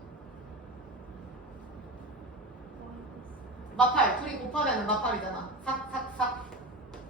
마팔. 둘이 곱하면 마팔이잖아. 삭삭삭.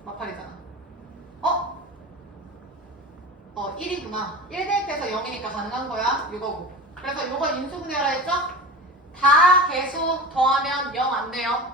마팔이잖아. 1이구나. 1 대입해서 0이니까 가능한 거야. 이거고. 그래서 이거 인수분해라 했죠? 다 개수 더하면 0 안 돼요.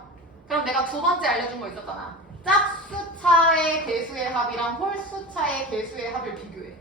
그럼 내가 두 번째 알려준 거 있었잖아. 짝수차의 개수의 합이랑 홀수차의 개수의 합을 비교해.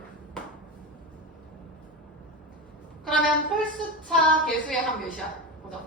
그러면 홀수차 개수의 합 몇이야? 보자.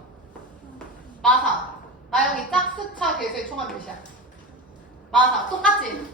마사. 나영이 짝수차 개수의 총합 몇이야? 마사. 똑같지?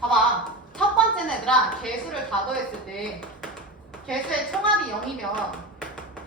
봐봐. 첫 번째는 얘들아, 개수를 다 더했을 때 개수의 총합이 0이면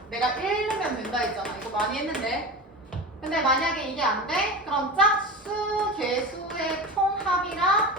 내가 1 넣으면 된다 했잖아. 이거 많이 했는데. 근데 만약에 이게 안 돼? 그럼 짝수 개수의 총합이랑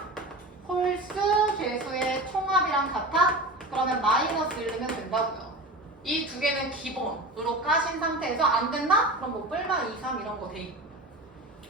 홀수 개수의 총합이랑 같아? 그러면 마이너스 1 넣으면 된다고요. 이 두 개는 기본으로 까신 상태에서 안 된다? 그럼 뭐 뿔마 2, 3 이런 거 돼.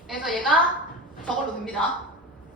그래서 얘가 저걸로 됩니다.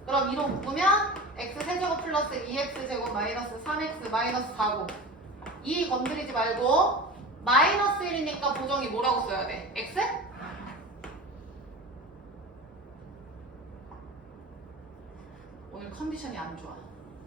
그럼 2로 묶으면 x 세제곱 플러스 2x 제곱 마이너스 3x 마이너스 4고 2 건드리지 말고 마이너스 1이니까 보정이 뭐라고 써야 돼? x? 오늘 컨디션이 안 좋아.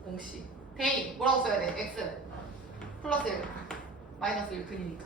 옹씨. 대이 뭐라고 써야 돼? x 플러스 1 마이너스 1 근이니까.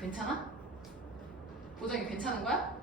괜찮아? 보정이 괜찮은 거야?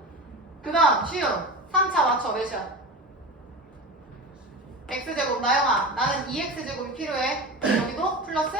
그 다음 쉬운 3차 맞춰. 몇이야? x제곱. 나영아 나는 2x제곱이 필요해. 여기도 플러스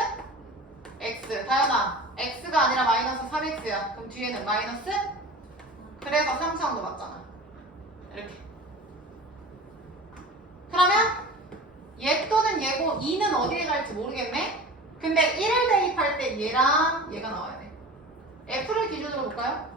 x. 다현아 x가 아니라 마이너스 3x야. 그럼 뒤에는 마이너스. 그래서 3차원도 맞잖아. 이렇게. 그러면 얘 또는 얘고 2는 어디에 갈지 모르겠네. 근데 1을 대입할 때 얘랑 얘가 나와야 돼. f를 기준으로 볼까요?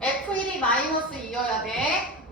f1이 마이너스 2여야 돼.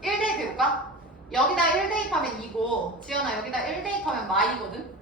1 대입해볼까? 여기다 1 대입하면 2고 지연아 여기다 1 대입하면 마이거든?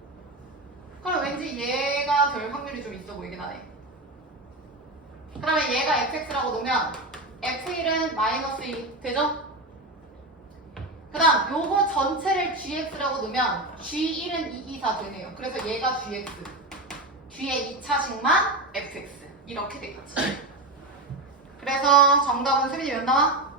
그럼 왠지 얘가 될 확률이 좀 있어 보이긴 하네. 그러면 얘가 fx라고 놓으면 f1은 마이너스 2 되죠? 그 다음 요거 전체를 gx라고 놓으면 g1은 2, 2, 4 되네요. 그래서 얘가 gx. 뒤에 2차식만 fx. 이렇게 되겠지. 그래서 정답은 수빈이 몇 나와?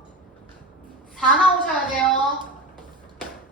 4 나오셔야 돼요.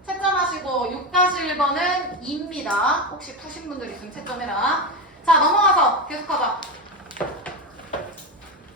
채점하시고 6-1번은 2입니다. 혹시 푸신 분들 있으면 채점해라. 자, 넘어가서 계속하자.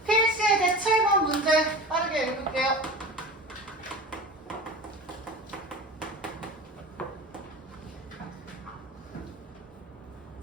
필시의 제7번 문제 빠르게 읽을게요.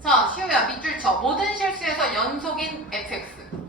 자, 시우야 밑줄 쳐. 모든 실수에서 연속인 fx.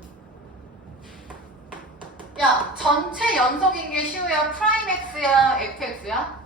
야, 전체 연속인 게 시우야 프라임 x야 fx야?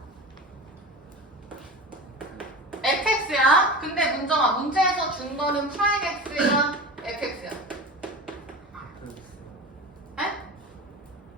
fx야. 근데 문정아 문제에서 준 거는 프라임 x야 fx야? 에?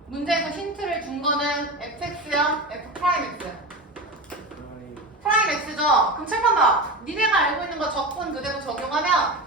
문제에서 힌트를 준 거는 fx야 f 프라임 x야? 프라임 x죠? 그럼 체크한다. 니네가 알고 있는 거 적분 그대로 적용하면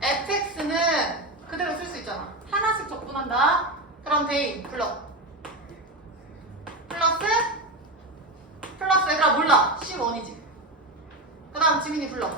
fx는 그대로 쓸 수 있잖아. 하나씩 적분한다. 그럼 대인 불러. 플러스 얘들아 몰라. C1이지. 그 다음 지민이 불러.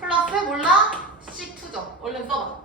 플러스 몰라. C2죠. 얼른 써봐.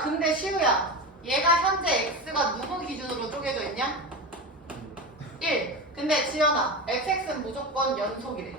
야 근데 시우야 얘가 현재 x가 누구 기준으로 쪼개져 있냐? 1. 근데 지연아 fx는 무조건 연속이래.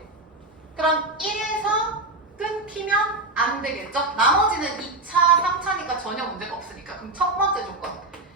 그럼 1에서 끊기면 안 되겠죠? 나머지는 2차, 3차니까 전혀 문제가 없으니까. 그럼 첫 번째 조건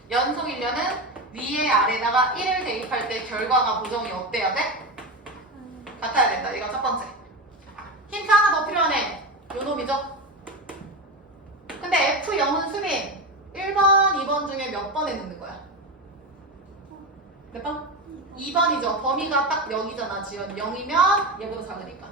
연속이려는 위에 아래다가 1을 대입할 때 결과가 보정이 어때야 돼? 같아야 된다. 이거 첫 번째. 힌트 하나 더 필요하네. 요 놈이죠? 근데 F0은 수빈 1번, 2번 중에 몇 번에 넣는 거야? 몇 번? 2번이죠. 범위가 딱 여기잖아. 지연 0이면 얘보다 작으니까.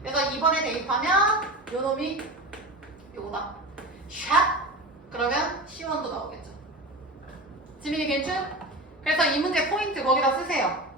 그래서 2번에 대입하면 요 놈이 요거다. 샷! 그러면 C1도 나오겠죠. 지민이 괜찮? 그래서 이 문제 포인트 거기다 쓰세요.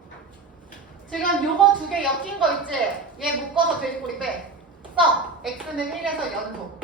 지금 요거 두 개 엮인 거 있지? 얘 묶어서 돼지꼬리 빼. 써. x는 1에서 연속.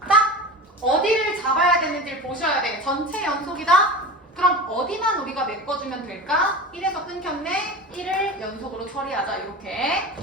딱 어디를 잡아야 되는지를 보셔야 돼. 전체 연속이다? 그럼 어디만 우리가 메꿔주면 될까? 1에서 끊겼네. 1을 연속으로 처리하자. 이렇게.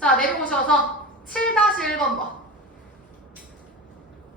자, 내려오셔서 7-1번 봐.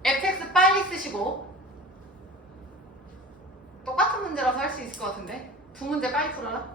fx 빨리 쓰시고. 똑같은 문제라서 할 수 있을 것 같은데. 두 문제 빨리 풀어라.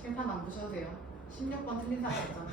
칠판 안 보셔도 돼요. 16번 틀린 사람 없잖아.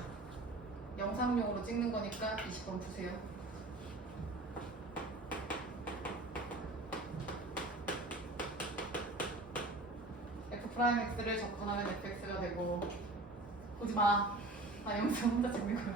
영상용으로 찍는 거니까 20번 푸세요. F'X를 접근하면 fx가 되고. 보지마. 나 영상 혼자 찍는 거야.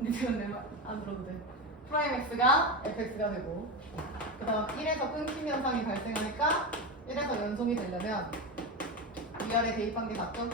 니들은 내 말 안 들어도 돼. 프라임 x가 fx가 되고, 그 다음 1에서 끊김 현상이 발생하니까 1에서 연속이 되려면 위아래 대입한 게 같죠?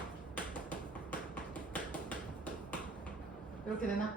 이렇게 되나?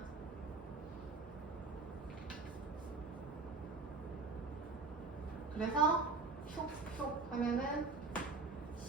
그래서 슉슉 하면은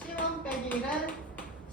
C1 빼기 1은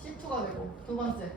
C2가 되고, 두 번째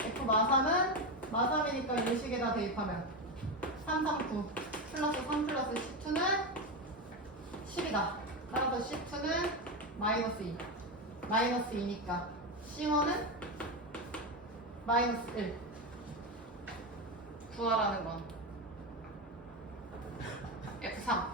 F 마삼은 마삼이니까 이 식에다 대입하면 3, 3, 9 플러스 3 플러스 12는 10이다. 따라서 C2는 마이너스 2. 마이너스 2니까 C1은 마이너스 1. 구하라는 건 F3.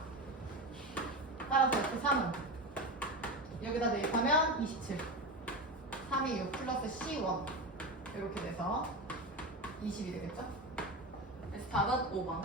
따라서 F3은 여기다 대입하면 27. 3이 6 플러스 C1. 이렇게 돼서 20이 되겠죠? 그래서 답은 5번.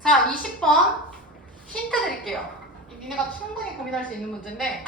자, 20번 힌트 드릴게요. 니네가 충분히 고민할 수 있는 문제인데,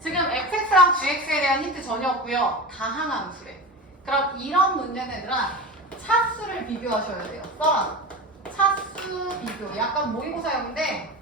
지금 fx랑 gx에 대한 힌트 전혀 없고요. 다항 함수래. 그럼 이런 문제는 얘들아 차수를 비교하셔야 돼요. 써라. 차수 비교. 약간 모의고사형인데,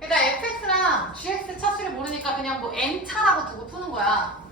그러니까 fx랑 gx 차수를 모르니까 그냥 뭐 n차라고 두고 푸는 거야.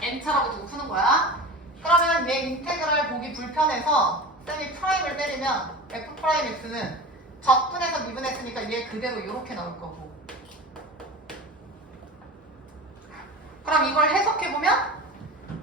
n차라고 두고 푸는 거야. 그러면 얘 인테그랄 보기 불편해서 쌤이 프라임을 때리면 f 프라임 x는 적분해서 미분했으니까 얘 그대로 이렇게 나올 거고. 그럼 이걸 해석해보면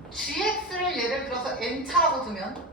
gx를 예를 들어서 n차라고 두면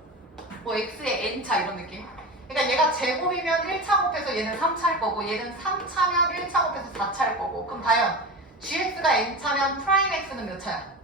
뭐 x의 n차 이런 느낌. 그러니까 얘가 제곱이면 1차 곱해서 얘는 3차일 거고, 얘는 3차면 1차 곱해서 4차일 거고. 그럼 과연 gx가 n차면 프라임 x는 몇 차야?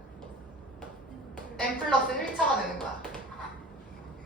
n 플러스 1차가 되는 거야.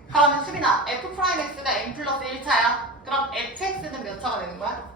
그러면 수빈아, f 프라임 x가 n 플러스 1차야. 그럼 fx는 몇 차가 되는 거야?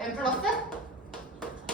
n 플러스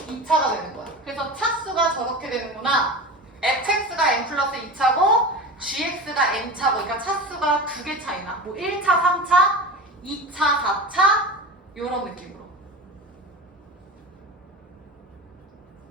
2차가 되는 거야. 그래서 차수가 저렇게 되는구나. fx가 n 플러스 2차고 gx가 n차고, 그러니까 차수가 두 개 차이나. 뭐 1차, 3차, 2차, 4차 요런 느낌으로.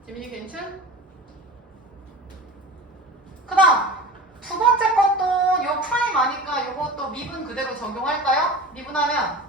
재민이 괜찮? 그 다음 두 번째 것도 요 프라임 아니까 요것도 미분 그대로 적용할까요? 미분하면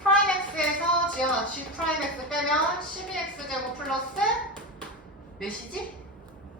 프라임 x에서 지연아 g 프라임 x 빼면 12x 제곱 플러스 몇이지?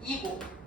2고.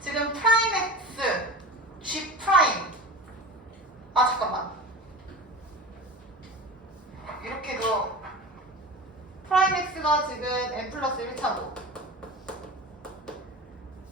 지금 프라임 x, g 프라임. 아 잠깐만. 이렇게 도 프라임 x가 지금 n 플러스 1차고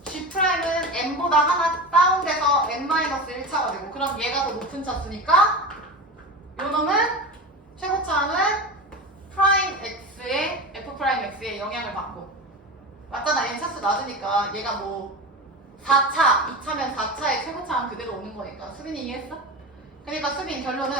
g 프라임은 n보다 하나 다운돼서 n 마이너스 1차가 되고, 그럼 얘가 더 높은 차수니까 요 놈은 최고차는 프라임 x의 f f'의 영향을 받고. 맞잖아. 얘는 차수 낮으니까 얘가 뭐 4차, 2차면 4차의 최고차는 그대로 오는 거니까. 수빈이 이해했어? 그러니까 수빈 결론은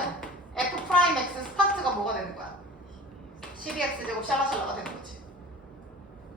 f'x 스타트가 뭐가 되는 거야? 12x제곱 샬라샬라가 되는 거지.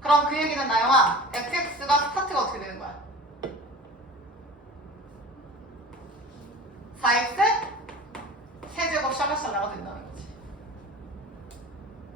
그럼 그 얘기는 나영아, fx가 스타트가 어떻게 되는 거야? 4x 세제곱 샬라샬라가 된다는 거지.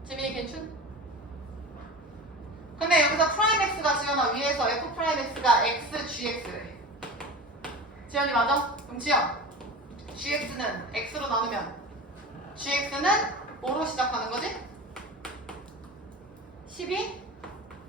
지민이 괜춘? 근데 여기서 프라임 x가 지연아 위에서 f 프라임 x가 x gx래. 지연이 맞아? 그럼 지연 gx는 x로 나누면 gx는 뭐로 시작하는 거지? 12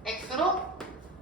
x로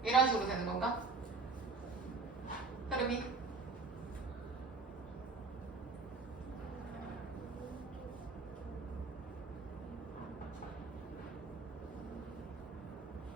이런 식으로 되는 건가? 흐름이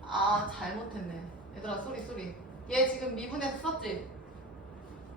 아 잘못했네. 얘들아 쏘리 얘 지금 미분에서 썼지?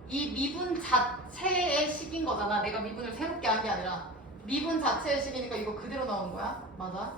이 미분 자체의 식인 거잖아. 내가 미분을 새롭게 한 게 아니라 미분 자체의 식이니까 이거 그대로 나온 거야. 맞아?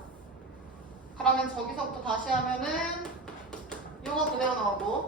그러면 저기서부터 다시 하면은 요거 그대로 나오고,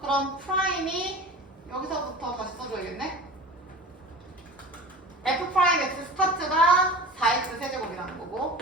그럼 프라임이 여기서부터 다시 써줘야겠네. f 프라임 x 스타트가 4x 세제곱이라는 거고,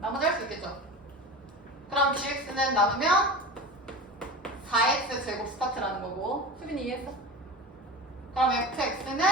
나머지 할 수 있겠죠? 그럼 gx는 나누면 4x 제곱 스타트라는 거고. 수빈이 이해했어? 그럼 fx는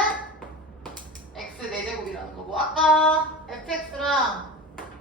x 4제곱이라는 거고. 아까 fx랑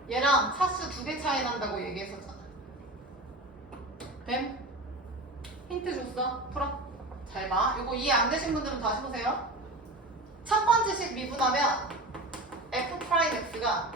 얘랑 차수 2개 차이 난다고 얘기했었잖아. 됨? 힌트 줬어? 풀어. 잘 봐. 요거 이해 안 되신 분들은 다시 보세요. 첫 번째 식 미분하면 f'x가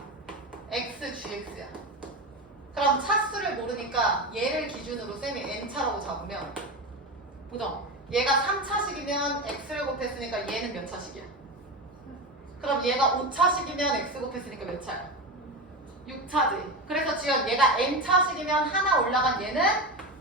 x gx야. 그럼 차수를 모르니까 얘를 기준으로 쌤이 n차라고 잡으면, 보죠? 얘가 3차식이면 x를 곱했으니까 얘는 몇 차식이야? 그럼 얘가 5차식이면 x 곱했으니까 몇 차야? 6차지. 그래서 지금 얘가 n차식이면 하나 올라간 얘는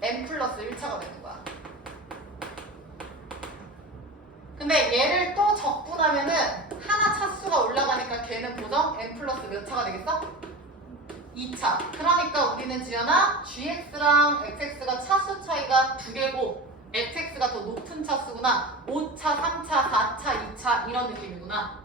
n 플러스 1차가 되는 거야. 근데 얘를 또 적분하면은 하나 차수가 올라가니까 걔는 보정 n 플러스 몇 차가 되겠어? 2차. 그러니까 우리는 지연아 gx랑 fx가 차수 차이가 2개고 fx가 더 높은 차수구나. 5차, 3차, 4차, 2차 이런 느낌이구나.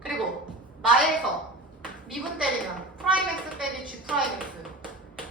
그리고 나에서 미분 때리면 프라임 x 빼기 g 프라임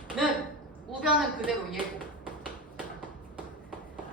x는 우변은 그대로 얘고.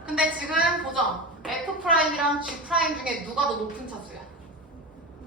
근데 지금 보정 f 프라임이랑 g 프라임 중에 누가 더 높은 차수야?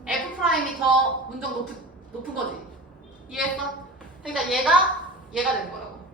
f 프라임이 더 문정 높은 거지. 이해했어? 그러니까 얘가 되는 거라고.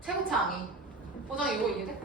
최고차항이. 보정 이거 이해돼?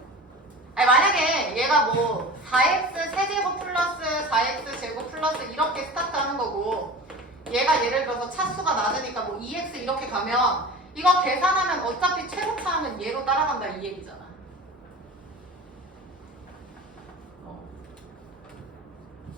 아니 만약에 얘가 뭐 4x 세제곱 플러스 4x 제곱 플러스 이렇게 스타트 하는 거고, 얘가 예를 들어서 차수가 낮으니까 뭐 2x 이렇게 가면 이거 계산하면 어차피 최고차항은 얘로 따라간다 이 얘기잖아.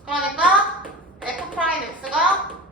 그러니까 f'x가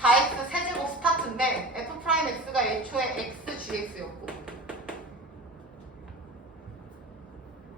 4x 세제곱 스타트인데 f'x가 애초에 x gx였고,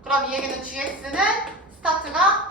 그럼 이 얘기는 gx는 스타트가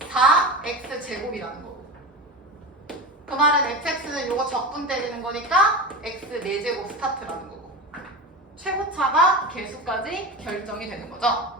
4x 제곱이라는 거고, 그 말은 fx는 요거 적분 때리는 거니까 x 4제곱 스타트라는 거고, 최고차가 개수까지 결정이 되는 거죠.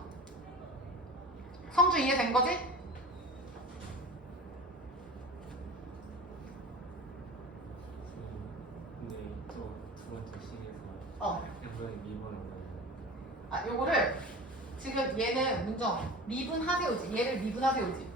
성주 이해된 거지? 요거를 지금 얘는 문정 미분하세요지. 얘를 미분하세요지.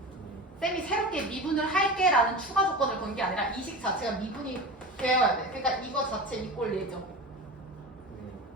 쌤이 새롭게 미분을 할게 라는 추가 조건을 건 게 아니라 이 식 자체가 미분이 되어야 돼. 그러니까 이거 자체 이꼴 얘죠.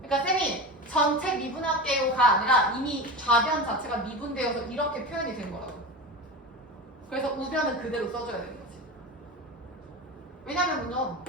그러니까 쌤이 전체 미분할게요가 아니라 이미 좌변 자체가 미분되어서 이렇게 표현이 된 거라고. 그래서 우변은 그대로 써줘야 되는 거지. 왜냐면 문정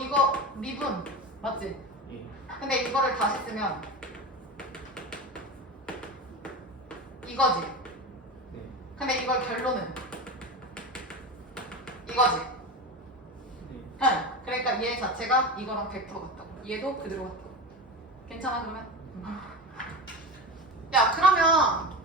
이거 미분 맞지? 근데 이거를 다시 쓰면 이거지. 근데 이걸 결론은 이거지. 그러니까 얘 자체가 이거랑 100% 같다고. 얘도 그대로 같다고. 괜찮아 그러면? 야 그러면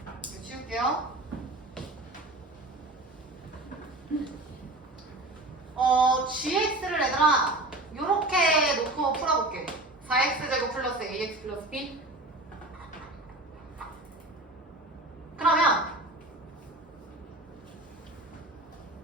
이거 지울게요. gx를 얘들아 요렇게 놓고 풀어볼게. 4x제곱 플러스 ax 플러스 b. 그러면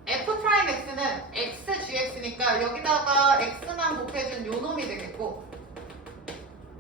f'x는 xgx니까 여기다가 x만 곱해준 요 놈이 되겠고,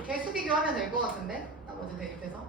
개수 비교하면 될 것 같은데? 나머지 대입해서.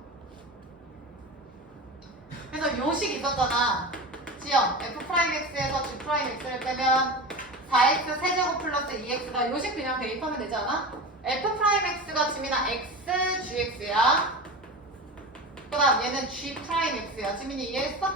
그래서 요식 있었잖아. 지형 f'x에서 g'x를 빼면 4x 세제곱 플러스 2x다. 요식 그냥 대입하면 되지 않아? f'x가 지민아 xgx야. 그 다음 얘는 g'x야. 지민이 이해했어?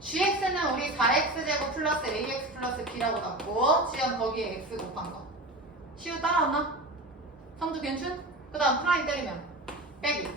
gx는 우리 4x제곱 플러스 ax 플러스 b라고 놨고, 지연 거기에 x 곱한 거. 시우 따라왔나? 성주 괜춘? 그 다음 프라임 때리면 빼기.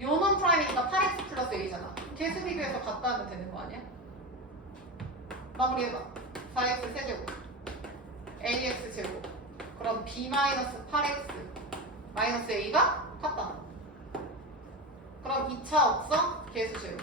요놈 프라임이니까 8x 플러스 a잖아. 개수 비교해서 갖다 하면 되는 거 아니야? 마무리해봐. 4x 세제곱 ax 제곱, 그럼 b 마이너스 8x 마이너스 a가 같다. 그럼 2차 없어? 개수 제로.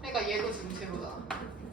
그러니까 얘도 지금 제로잖아.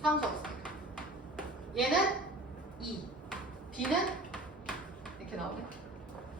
상수 없으니까. 얘는 2, b는 이렇게 나오네.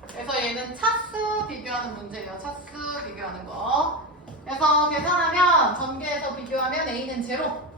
그래서 얘는 차수 비교하는 문제예요. 차수 비교하는 거. 그래서 계산하면 전개해서 비교하면 a는 제로,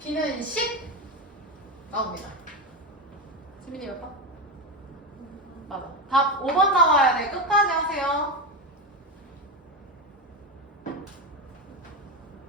b는 10 나옵니다. 지민이 몇 번? 맞아. 답 5번 나와야 돼. 끝까지 하세요.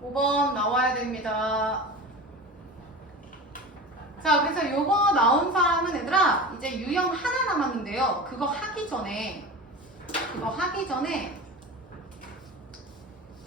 5번 나와야 됩니다. 자, 그래서 요거 나온 사람은 얘들아 이제 유형 하나 남았는데요. 그거 하기 전에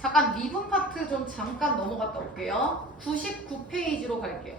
잠깐 미분 파트 좀 잠깐 넘어갔다 올게요. 99페이지로 갈게요.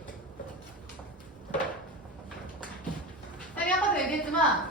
쌤이 아까도 얘기했지만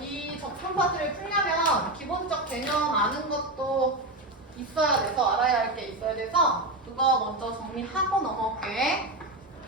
이 적분 파트를 풀려면 기본적 개념 아는 것도 있어야 돼서, 알아야 할 게 있어야 돼서 그거 먼저 정리하고 넘어올게.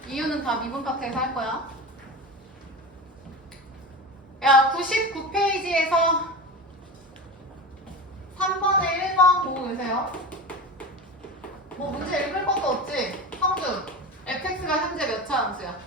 이유는 다 미분 파트에서 할 거야. 야, 99페이지에서 3번에 1번 보고 계세요. 뭐 문제 읽을 것도 없지? 성준, fx가 현재 몇 차 함수야?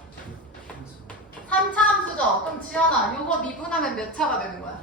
3차 함수죠? 그럼 지연아, 요거 미분하면 몇 차가 되는 거야?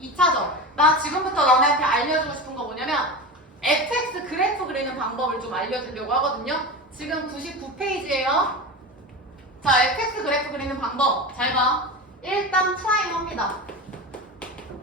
2차죠? 나 지금부터 너네한테 알려주고 싶은 거 뭐냐면 fx 그래프 그리는 방법을 좀 알려주려고 하거든요. 지금 99페이지예요. 자, fx 그래프 그리는 방법 잘 봐. 일단 프라임 합니다.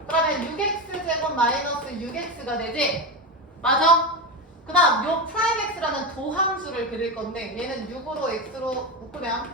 그러면 6x제곱 마이너스 6x가 되지? 맞아? 그 다음 요 프라임 x라는 도함수를 그릴 건데 얘는 6으로 x로 묶으면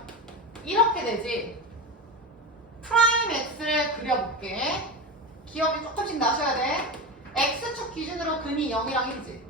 이렇게 되지? 프라임 x를 그려볼게. 기억이 조금씩 나셔야 돼. x축 기준으로 근이 0이랑 1이지.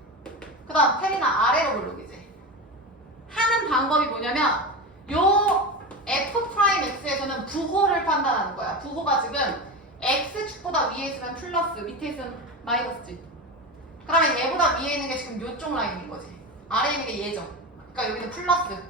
그 다음 테리나 아래로 그르기지. 하는 방법이 뭐냐면 요 f'x에서는 부호를 판단하는 거야. 부호가 지금 x축보다 위에 있으면 플러스, 밑에 있으면 마이너스지. 그러면 얘보다 위에 있는 게 지금 요쪽 라인인 거지. 아래에 있는 게 얘죠. 그러니까 여기는 플러스.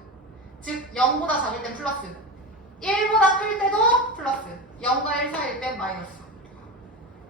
즉 0보다 작을 땐 플러스, 1보다 클 때도 플러스, 0과 1 사이일 땐 마이너스.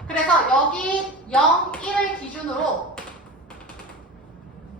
그래서 여기 0, 1을 기준으로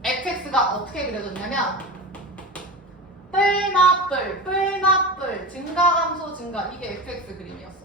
fx가 어떻게 그려졌냐면 뿔, 증가함수 증가, 이게 fx 그림이었어.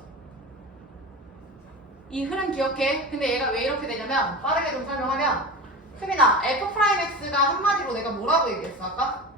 이 흐름 기억해. 근데 얘가 왜 이렇게 되냐면 빠르게 좀 설명하면 수민아, f'x가 한마디로 내가 뭐라고 얘기했어 아까?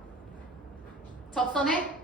접선의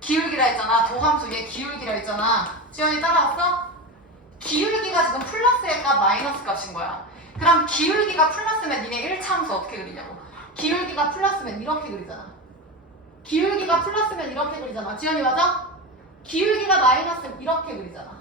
기울기라 했잖아. 도함수 얘 기울기라 했잖아. 지연이 따라왔어? 기울기가 지금 플러스의 값 마이너스 값인 거야. 그럼 기울기가 플러스면 니네 1차 함수 어떻게 그리냐고. 기울기가 플러스면 이렇게 그리잖아. 기울기가 플러스면 이렇게 그리잖아. 지연이 맞아? 기울기가 마이너스면 이렇게 그리잖아.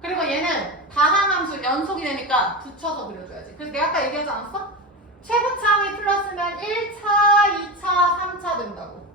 그리고 얘는 다항함수 연속이 되니까 붙여서 그려줘야지. 그래서 내가 아까 얘기하지 않았어? 최고차항이 플러스면 1차, 2차, 3차 된다고.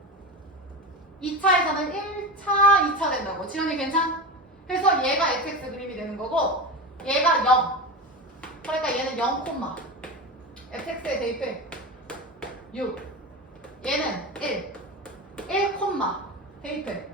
2차에서는 1차, 2차 된다고. 지연이 괜찮? 그래서 얘가 fx 그림이 되는 거고 얘가 0. 그러니까 얘는 0, fx에 대입해 6. 얘는 1 대입해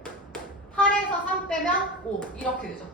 8에서 3 빼면 5. 이렇게 되죠.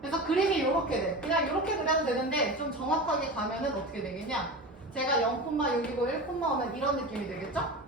그래서 그림이 이렇게 돼. 그냥 이렇게 그려도 되는데 좀 정확하게 가면은 어떻게 되겠냐? 제가 0,6이고 1, 오면 이런 느낌이 되겠죠?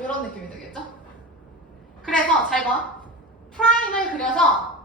이런 느낌이 되겠죠? 그래서 잘 봐. 프라임을 그려서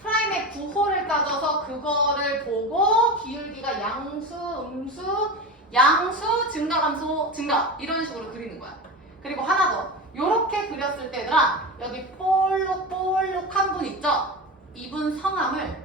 프라임의 구호를 따져서 그거를 보고 기울기가 양수, 음수, 양수, 증가, 감소, 증가 이런 식으로 그리는 거야. 그리고 하나 더. 요렇게 그렸을 때 얘들아 여기 볼록볼록한 분 있죠? 이분 성함을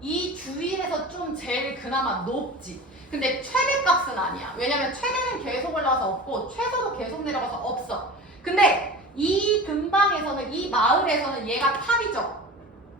이 주위에서 좀 제일 그나마 높지. 근데 최대값은 아니야. 왜냐면 최대는 계속 올라가서 없고 최소도 계속 내려가서 없어. 근데 이 근방에서는 이 마을에서는 얘가 탑이죠.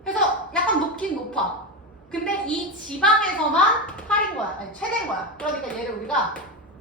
그래서 약간 높긴 높아. 근데 이 지방에서만 8인 거야. 아니 최대인 거야. 그러니까 얘를 우리가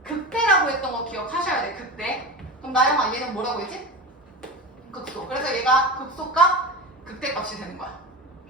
극대라고 했던 거 기억하셔야 돼. 극대. 그럼 나영아 얘는 뭐라고 했지? 극소. 그래서 얘가 극소값, 극대값이 되는 거야.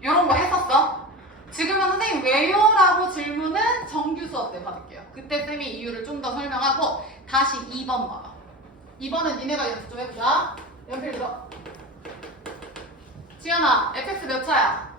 요런 거 했었어. 지금은 선생님 왜요? 라고 질문은 정규 수업 때 받을게요. 그때 쌤이 이유를 좀 더 설명하고 다시 2번 봐봐. 2번은 니네가 연습 좀 해보자. 연필 들어. 지연아, fx 몇 차야?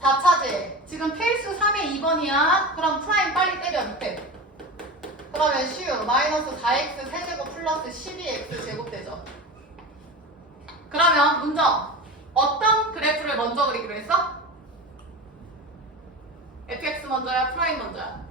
4차지. 지금 필수 3의 2번이야. 그럼 프라임 빨리 때려 밑에. 그러면 시우 마이너스 4x 세제곱 플러스 12x 제곱 되죠. 그러면 문정. 어떤 그래프를 먼저 그리기로 했어? fx 먼저야? 프라임 먼저야?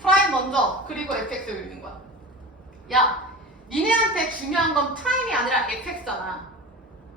프라임 먼저 그리고 fx를 그리는 거야. 야, 니네한테 중요한 건 프라임이 아니라 fx잖아.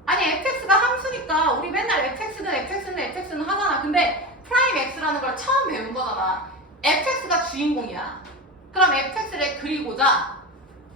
아니 fx가 함수니까 우리 맨날 fx는 하잖아. 근데 프라임 x라는 걸 처음 배운 거잖아. fx가 주인공이야. 그럼 fx를 그리고자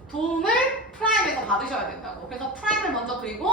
도움을 프라임에서 받으셔야 된다고. 그래서 프라임을 먼저 그리고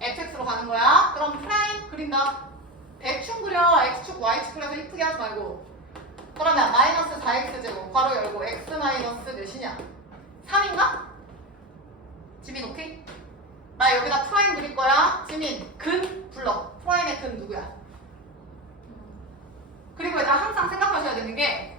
fx로 가는 거야. 그럼 프라임 그린다. 대충 그려. x축, y축 그려서 이쁘게 하지 말고. 그러면 마이너스 4x제곱 괄호 열고 x 마이너스 몇이냐? 3인가? 지민 오케이? 나 여기다 프라임 그릴 거야. 지민 근 불러. 프라임의 근 누구야? 그리고 얘들아 항상 생각하셔야 되는 게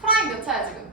프라임 몇 차야 지금?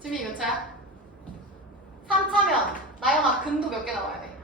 지민이 몇 차야? 3차면 나영아 근도 몇 개 나와야 돼?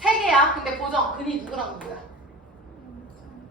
3개야. 근데 보정 근이 누구랑 누구야?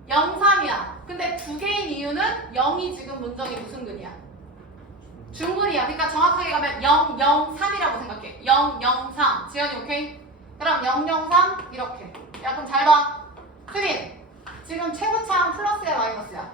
0, 3이야. 근데 2개인 이유는 0이 지금 문정이 무슨 근이야? 중근이야. 그러니까 정확하게 가면 0, 0, 3이라고 생각해. 0, 0, 3. 지연이 오케이? 그럼 0, 0, 3 이렇게. 야 그럼 잘 봐. 수빈 지금 최고차항 플러스야 마이너스야?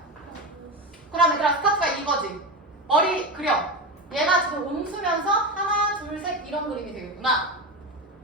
그럼 얘들아 스타트가 이거지. 머리 그려. 얘가 지금 음수면서 하나, 둘, 셋 이런 그림이 되겠구나.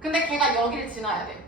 근데 걔가 여기를 지나야 돼.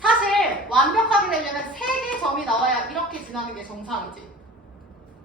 사실 완벽하게 되려면 3개 점이 나와야 이렇게 지나는 게 정상이지.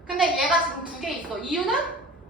근데 얘가 지금 2개 있어. 이유는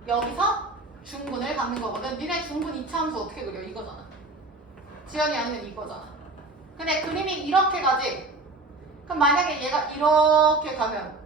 여기서 중근을 갖는 거거든. 니네 중근 이차함수 어떻게 그려? 이거잖아. 지연이 아니면 이거잖아. 근데 그림이 이렇게 가지. 그럼 만약에 얘가 이렇게 가면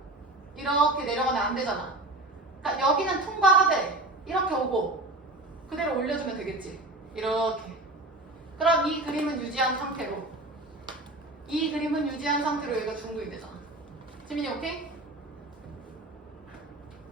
이렇게 내려가면 안 되잖아. 그러니까 여기는 통과하되 이렇게 오고 그대로 올려주면 되겠지. 이렇게. 그럼 이 그림은 유지한 상태로 여기가 중근이 되잖아. 지민이 오케이?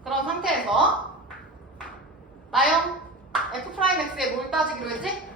그런 상태에서 나영 f'x에 뭘 따지기로 했지?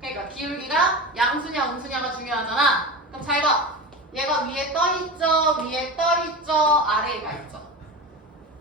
그러니까 기울기가 양수냐 음수냐가 중요하잖아. 그럼 잘 봐. 얘가 위에 떠있죠, 아래에 가 있죠.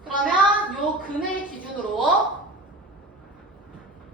그러면 요 근을 기준으로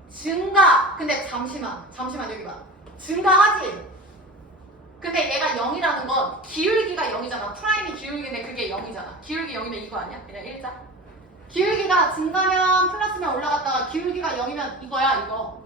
증가. 근데 잠시만 여기 봐. 증가하지. 근데 얘가 0이라는 건 기울기가 0이잖아. 프라임이 기울기인데 그게 0이잖아. 기울기 0이면 이거 아니야? 그냥 일자. 기울기가 증가면 플러스면 올라갔다가 기울기가 0이면 이거야 이거.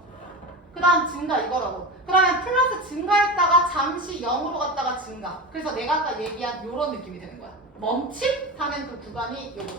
그 다음 증가 이거라고. 그러면 플러스 증가했다가 잠시 0으로 갔다가 증가. 그래서 내가 아까 얘기한 요런 느낌이 되는 거야. 멈칫하는 그 구간이 요거.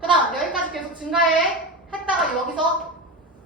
그 다음 여기까지 계속 증가해 했다가 여기서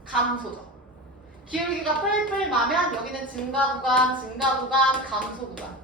감소죠. 기울기가 뿔뿔 마면 여기는 증가 구간, 감소 구간.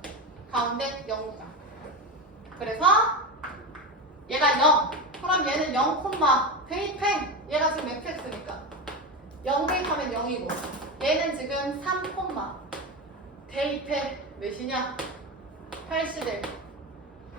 가운데 0 구간. 그래서 얘가 0. 그럼 얘는 0, 대입행. 얘가 지금 fx니까 0 대입하면 0이고 얘는 지금 3, 대입해 몇이냐? 81,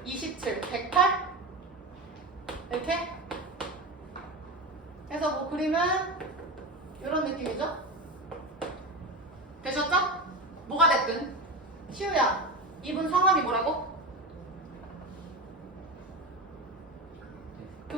27, 108 이렇게 해서 뭐 그리면 이런 느낌이죠? 되셨죠? 뭐가 됐든 시우야 이분 성함이 뭐라고?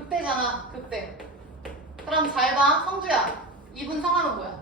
극대잖아. 극대. 그럼 잘 봐. 성주야. 이분 성함은 뭐야?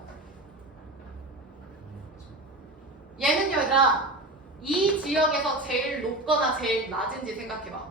얘는요 얘들아 이 지역에서 제일 높거나 제일 낮은지 생각해봐.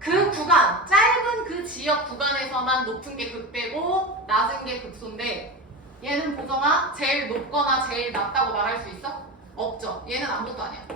그 구간, 짧은 그 지역 구간에서만 높은 게 극대고 낮은 게 극소인데 얘는 보정아 제일 높거나 제일 낮다고 말할 수 있어? 없죠. 얘는 아무것도 아니야.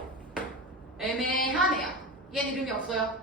애매한 애야. 얘는 이름이 없어요.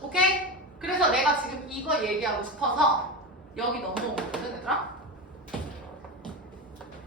오케이? 그래서 내가 지금 이거 얘기하고 싶어서 여기 넘어온 거거든 얘들아.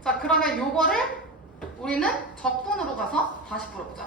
자 그러면 요거를 우리는 적분으로 가서 다시 풀어보자.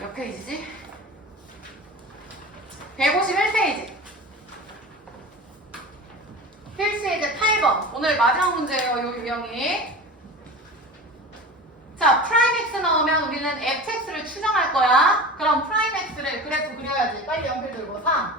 몇 페이지지? 151페이지. 필수 이제 8번. 오늘 마지막 문제예요, 요 유형이. 자, 프라임 x 나오면 우리는 fx를 추정할 거야. 그럼 프라임 x를 그래프 그려야지. 빨리 연필 들고 3.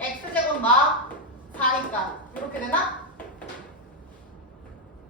x제곱 막 4니까 이렇게 되나?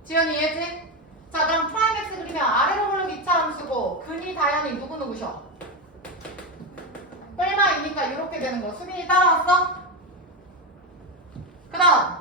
지연이 이해했지? 자 그럼 프라임 x 그리면 아래로 오르기 2차 함수고 근이 다연이 누구누구셔? 뺄마이니까 이렇게 되는 거. 수빈이 따라왔어? 그 다음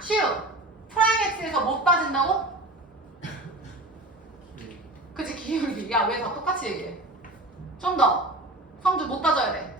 시우 프라임 x에서 못 빠진다고? 그치 기울기. 야 왜 다 똑같이 얘기해? 좀 더 성주 못 따져야 돼.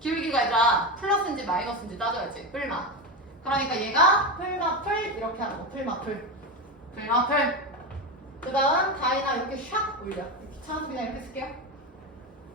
기울기가 아니라 플러스인지 마이너스인지 따져야지. 뿔마. 그러니까 얘가 풀마풀 이렇게 하는 거. 풀마풀. 풀마풀. 그 다음 다이나 이렇게 샥 올려. 귀찮아서 그냥 이렇게 쓸게요.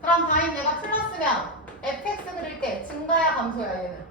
그럼 다인 내가 플러스면 fx 그릴 때 증가야 감소야 얘는?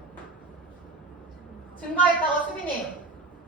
증가했다가 수빈이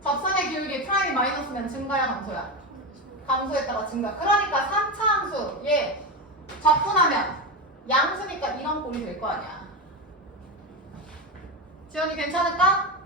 접선의 기울기 프라임이 마이너스면 증가야 감소야? 감소했다가 증가. 그러니까 3차 함수 얘 적분하면 양수니까 이런 꼴이 될 거 아니야. 지연이 괜찮을까?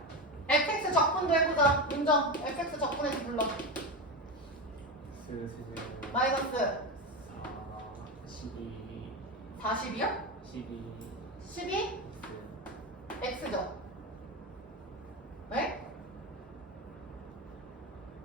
fx 적분도 해보자. 인정. fx 적분해서 불러. 마이너스 40이요? 12? x죠? 왜?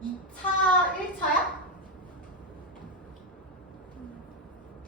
2차, 1차야?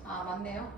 아 맞네요.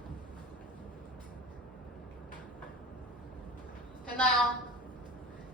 됐나요?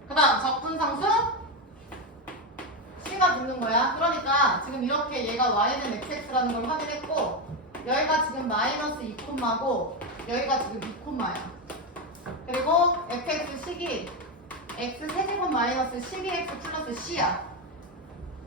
그 다음 적분상수 C가 붙는 거야. 그러니까 지금 이렇게 얘가 y는 fx라는 걸 확인했고 여기가 지금 마이너스 2콤마고 여기가 지금 2콤마야. 그리고 fx 식이 x 세제곱 마이너스 12x 플러스 c야.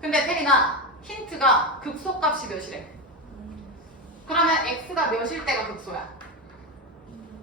근데 태린아 힌트가 극소값이 몇이래? 그러면 x가 몇일 때가 극소야?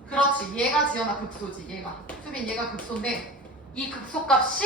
그렇지. 얘가 지연아 극소지. 얘가 수빈 얘가 극소인데 이 극소값이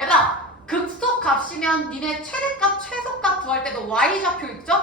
얘들아 극소값이면 니네 최대값 최소값 구할 때도 y좌표 있죠?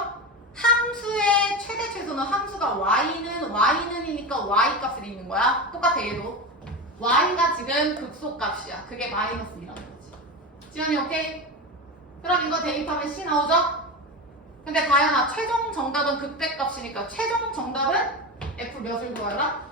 함수의 최대 최소는 함수가 y는이니까 y값을 읽는 거야. 똑같아 얘도. y가 지금 극소값이야. 그게 마이너스 2라는 거지. 지연이 오케이? 그럼 이거 대입하면 c 나오죠? 근데 다현아 최종 정답은 극대값이니까 최종 정답은 f 몇을 구하여라?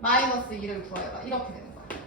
마이너스 2를 구하여라. 이렇게 되는 거야.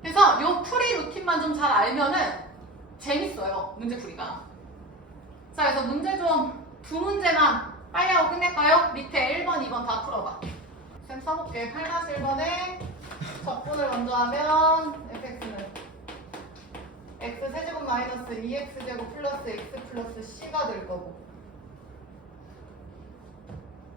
그래서 요 풀이 루틴만 좀 잘 알면은 재밌어요. 문제 풀이가. 자 그래서 문제 좀 두 문제만 빨리 하고 끝낼까요? 밑에 1번, 2번 다 풀어봐. 쌤 써볼게. 8-1번에 적분을 먼저 하면 fx는 x 세제곱 마이너스 2x제곱 플러스 x 플러스 c가 될 거고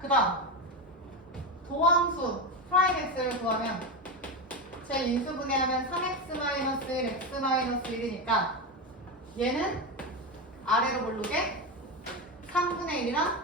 그 다음 도함수 프라임 x를 구하면 제 인수분해하면 3x 마이너스 1 x 마이너스 1이니까 얘는 아래로 고르게 3분의 1이랑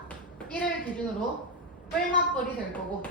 1을 기준으로 뿔맛뿔이 될 거고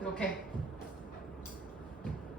이렇게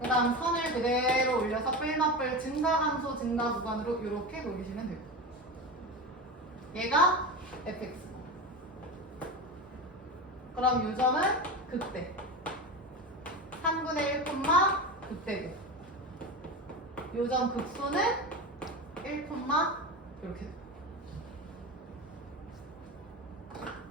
그 다음 선을 그대로 올려서 뿔맛뿔 증가함수 증가 구간으로 이렇게 돌리시면 돼요. 얘가 fx. 그럼 요 점은 극대. 3분의 1 콤마 극대고 요 점 극소는 1 콤마 이렇게 돼요.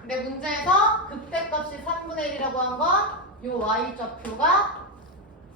근데 문제에서 극대값이 3분의 1이라고 한 건 요 y좌표가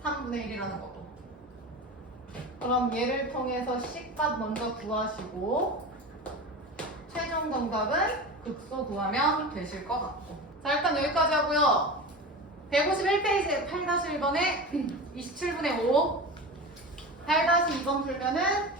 3분의 1이라는 거고 그럼 얘를 통해서 C값 먼저 구하시고 최종 정답은 극소 구하면 되실 것 같고. 자, 일단 여기까지 하고요. 151페이지 8-1번에 27분의 5 8-2번 풀면은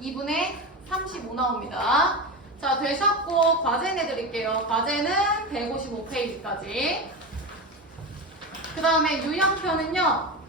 2분의 35 나옵니다. 자, 되셨고 과제 내드릴게요. 과제는 155페이지까지. 그 다음에 유형표는요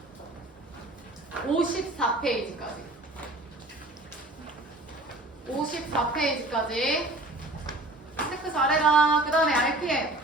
54페이지까지. 54페이지까지 체크 잘해라. 그 다음에 RPM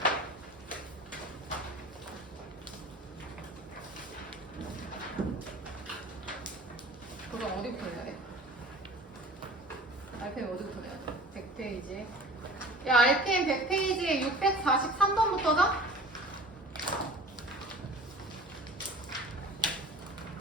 그럼 어디부터 해야 돼? RPM 어디부터 해야 돼? 100페이지. 야, RPM 100페이지에 643번부터죠?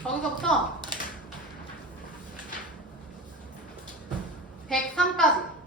거기서부터 103까지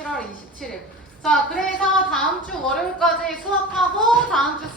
7월 27일. 자, 그래서 다음 주 월요일까지 수업하고 다음 주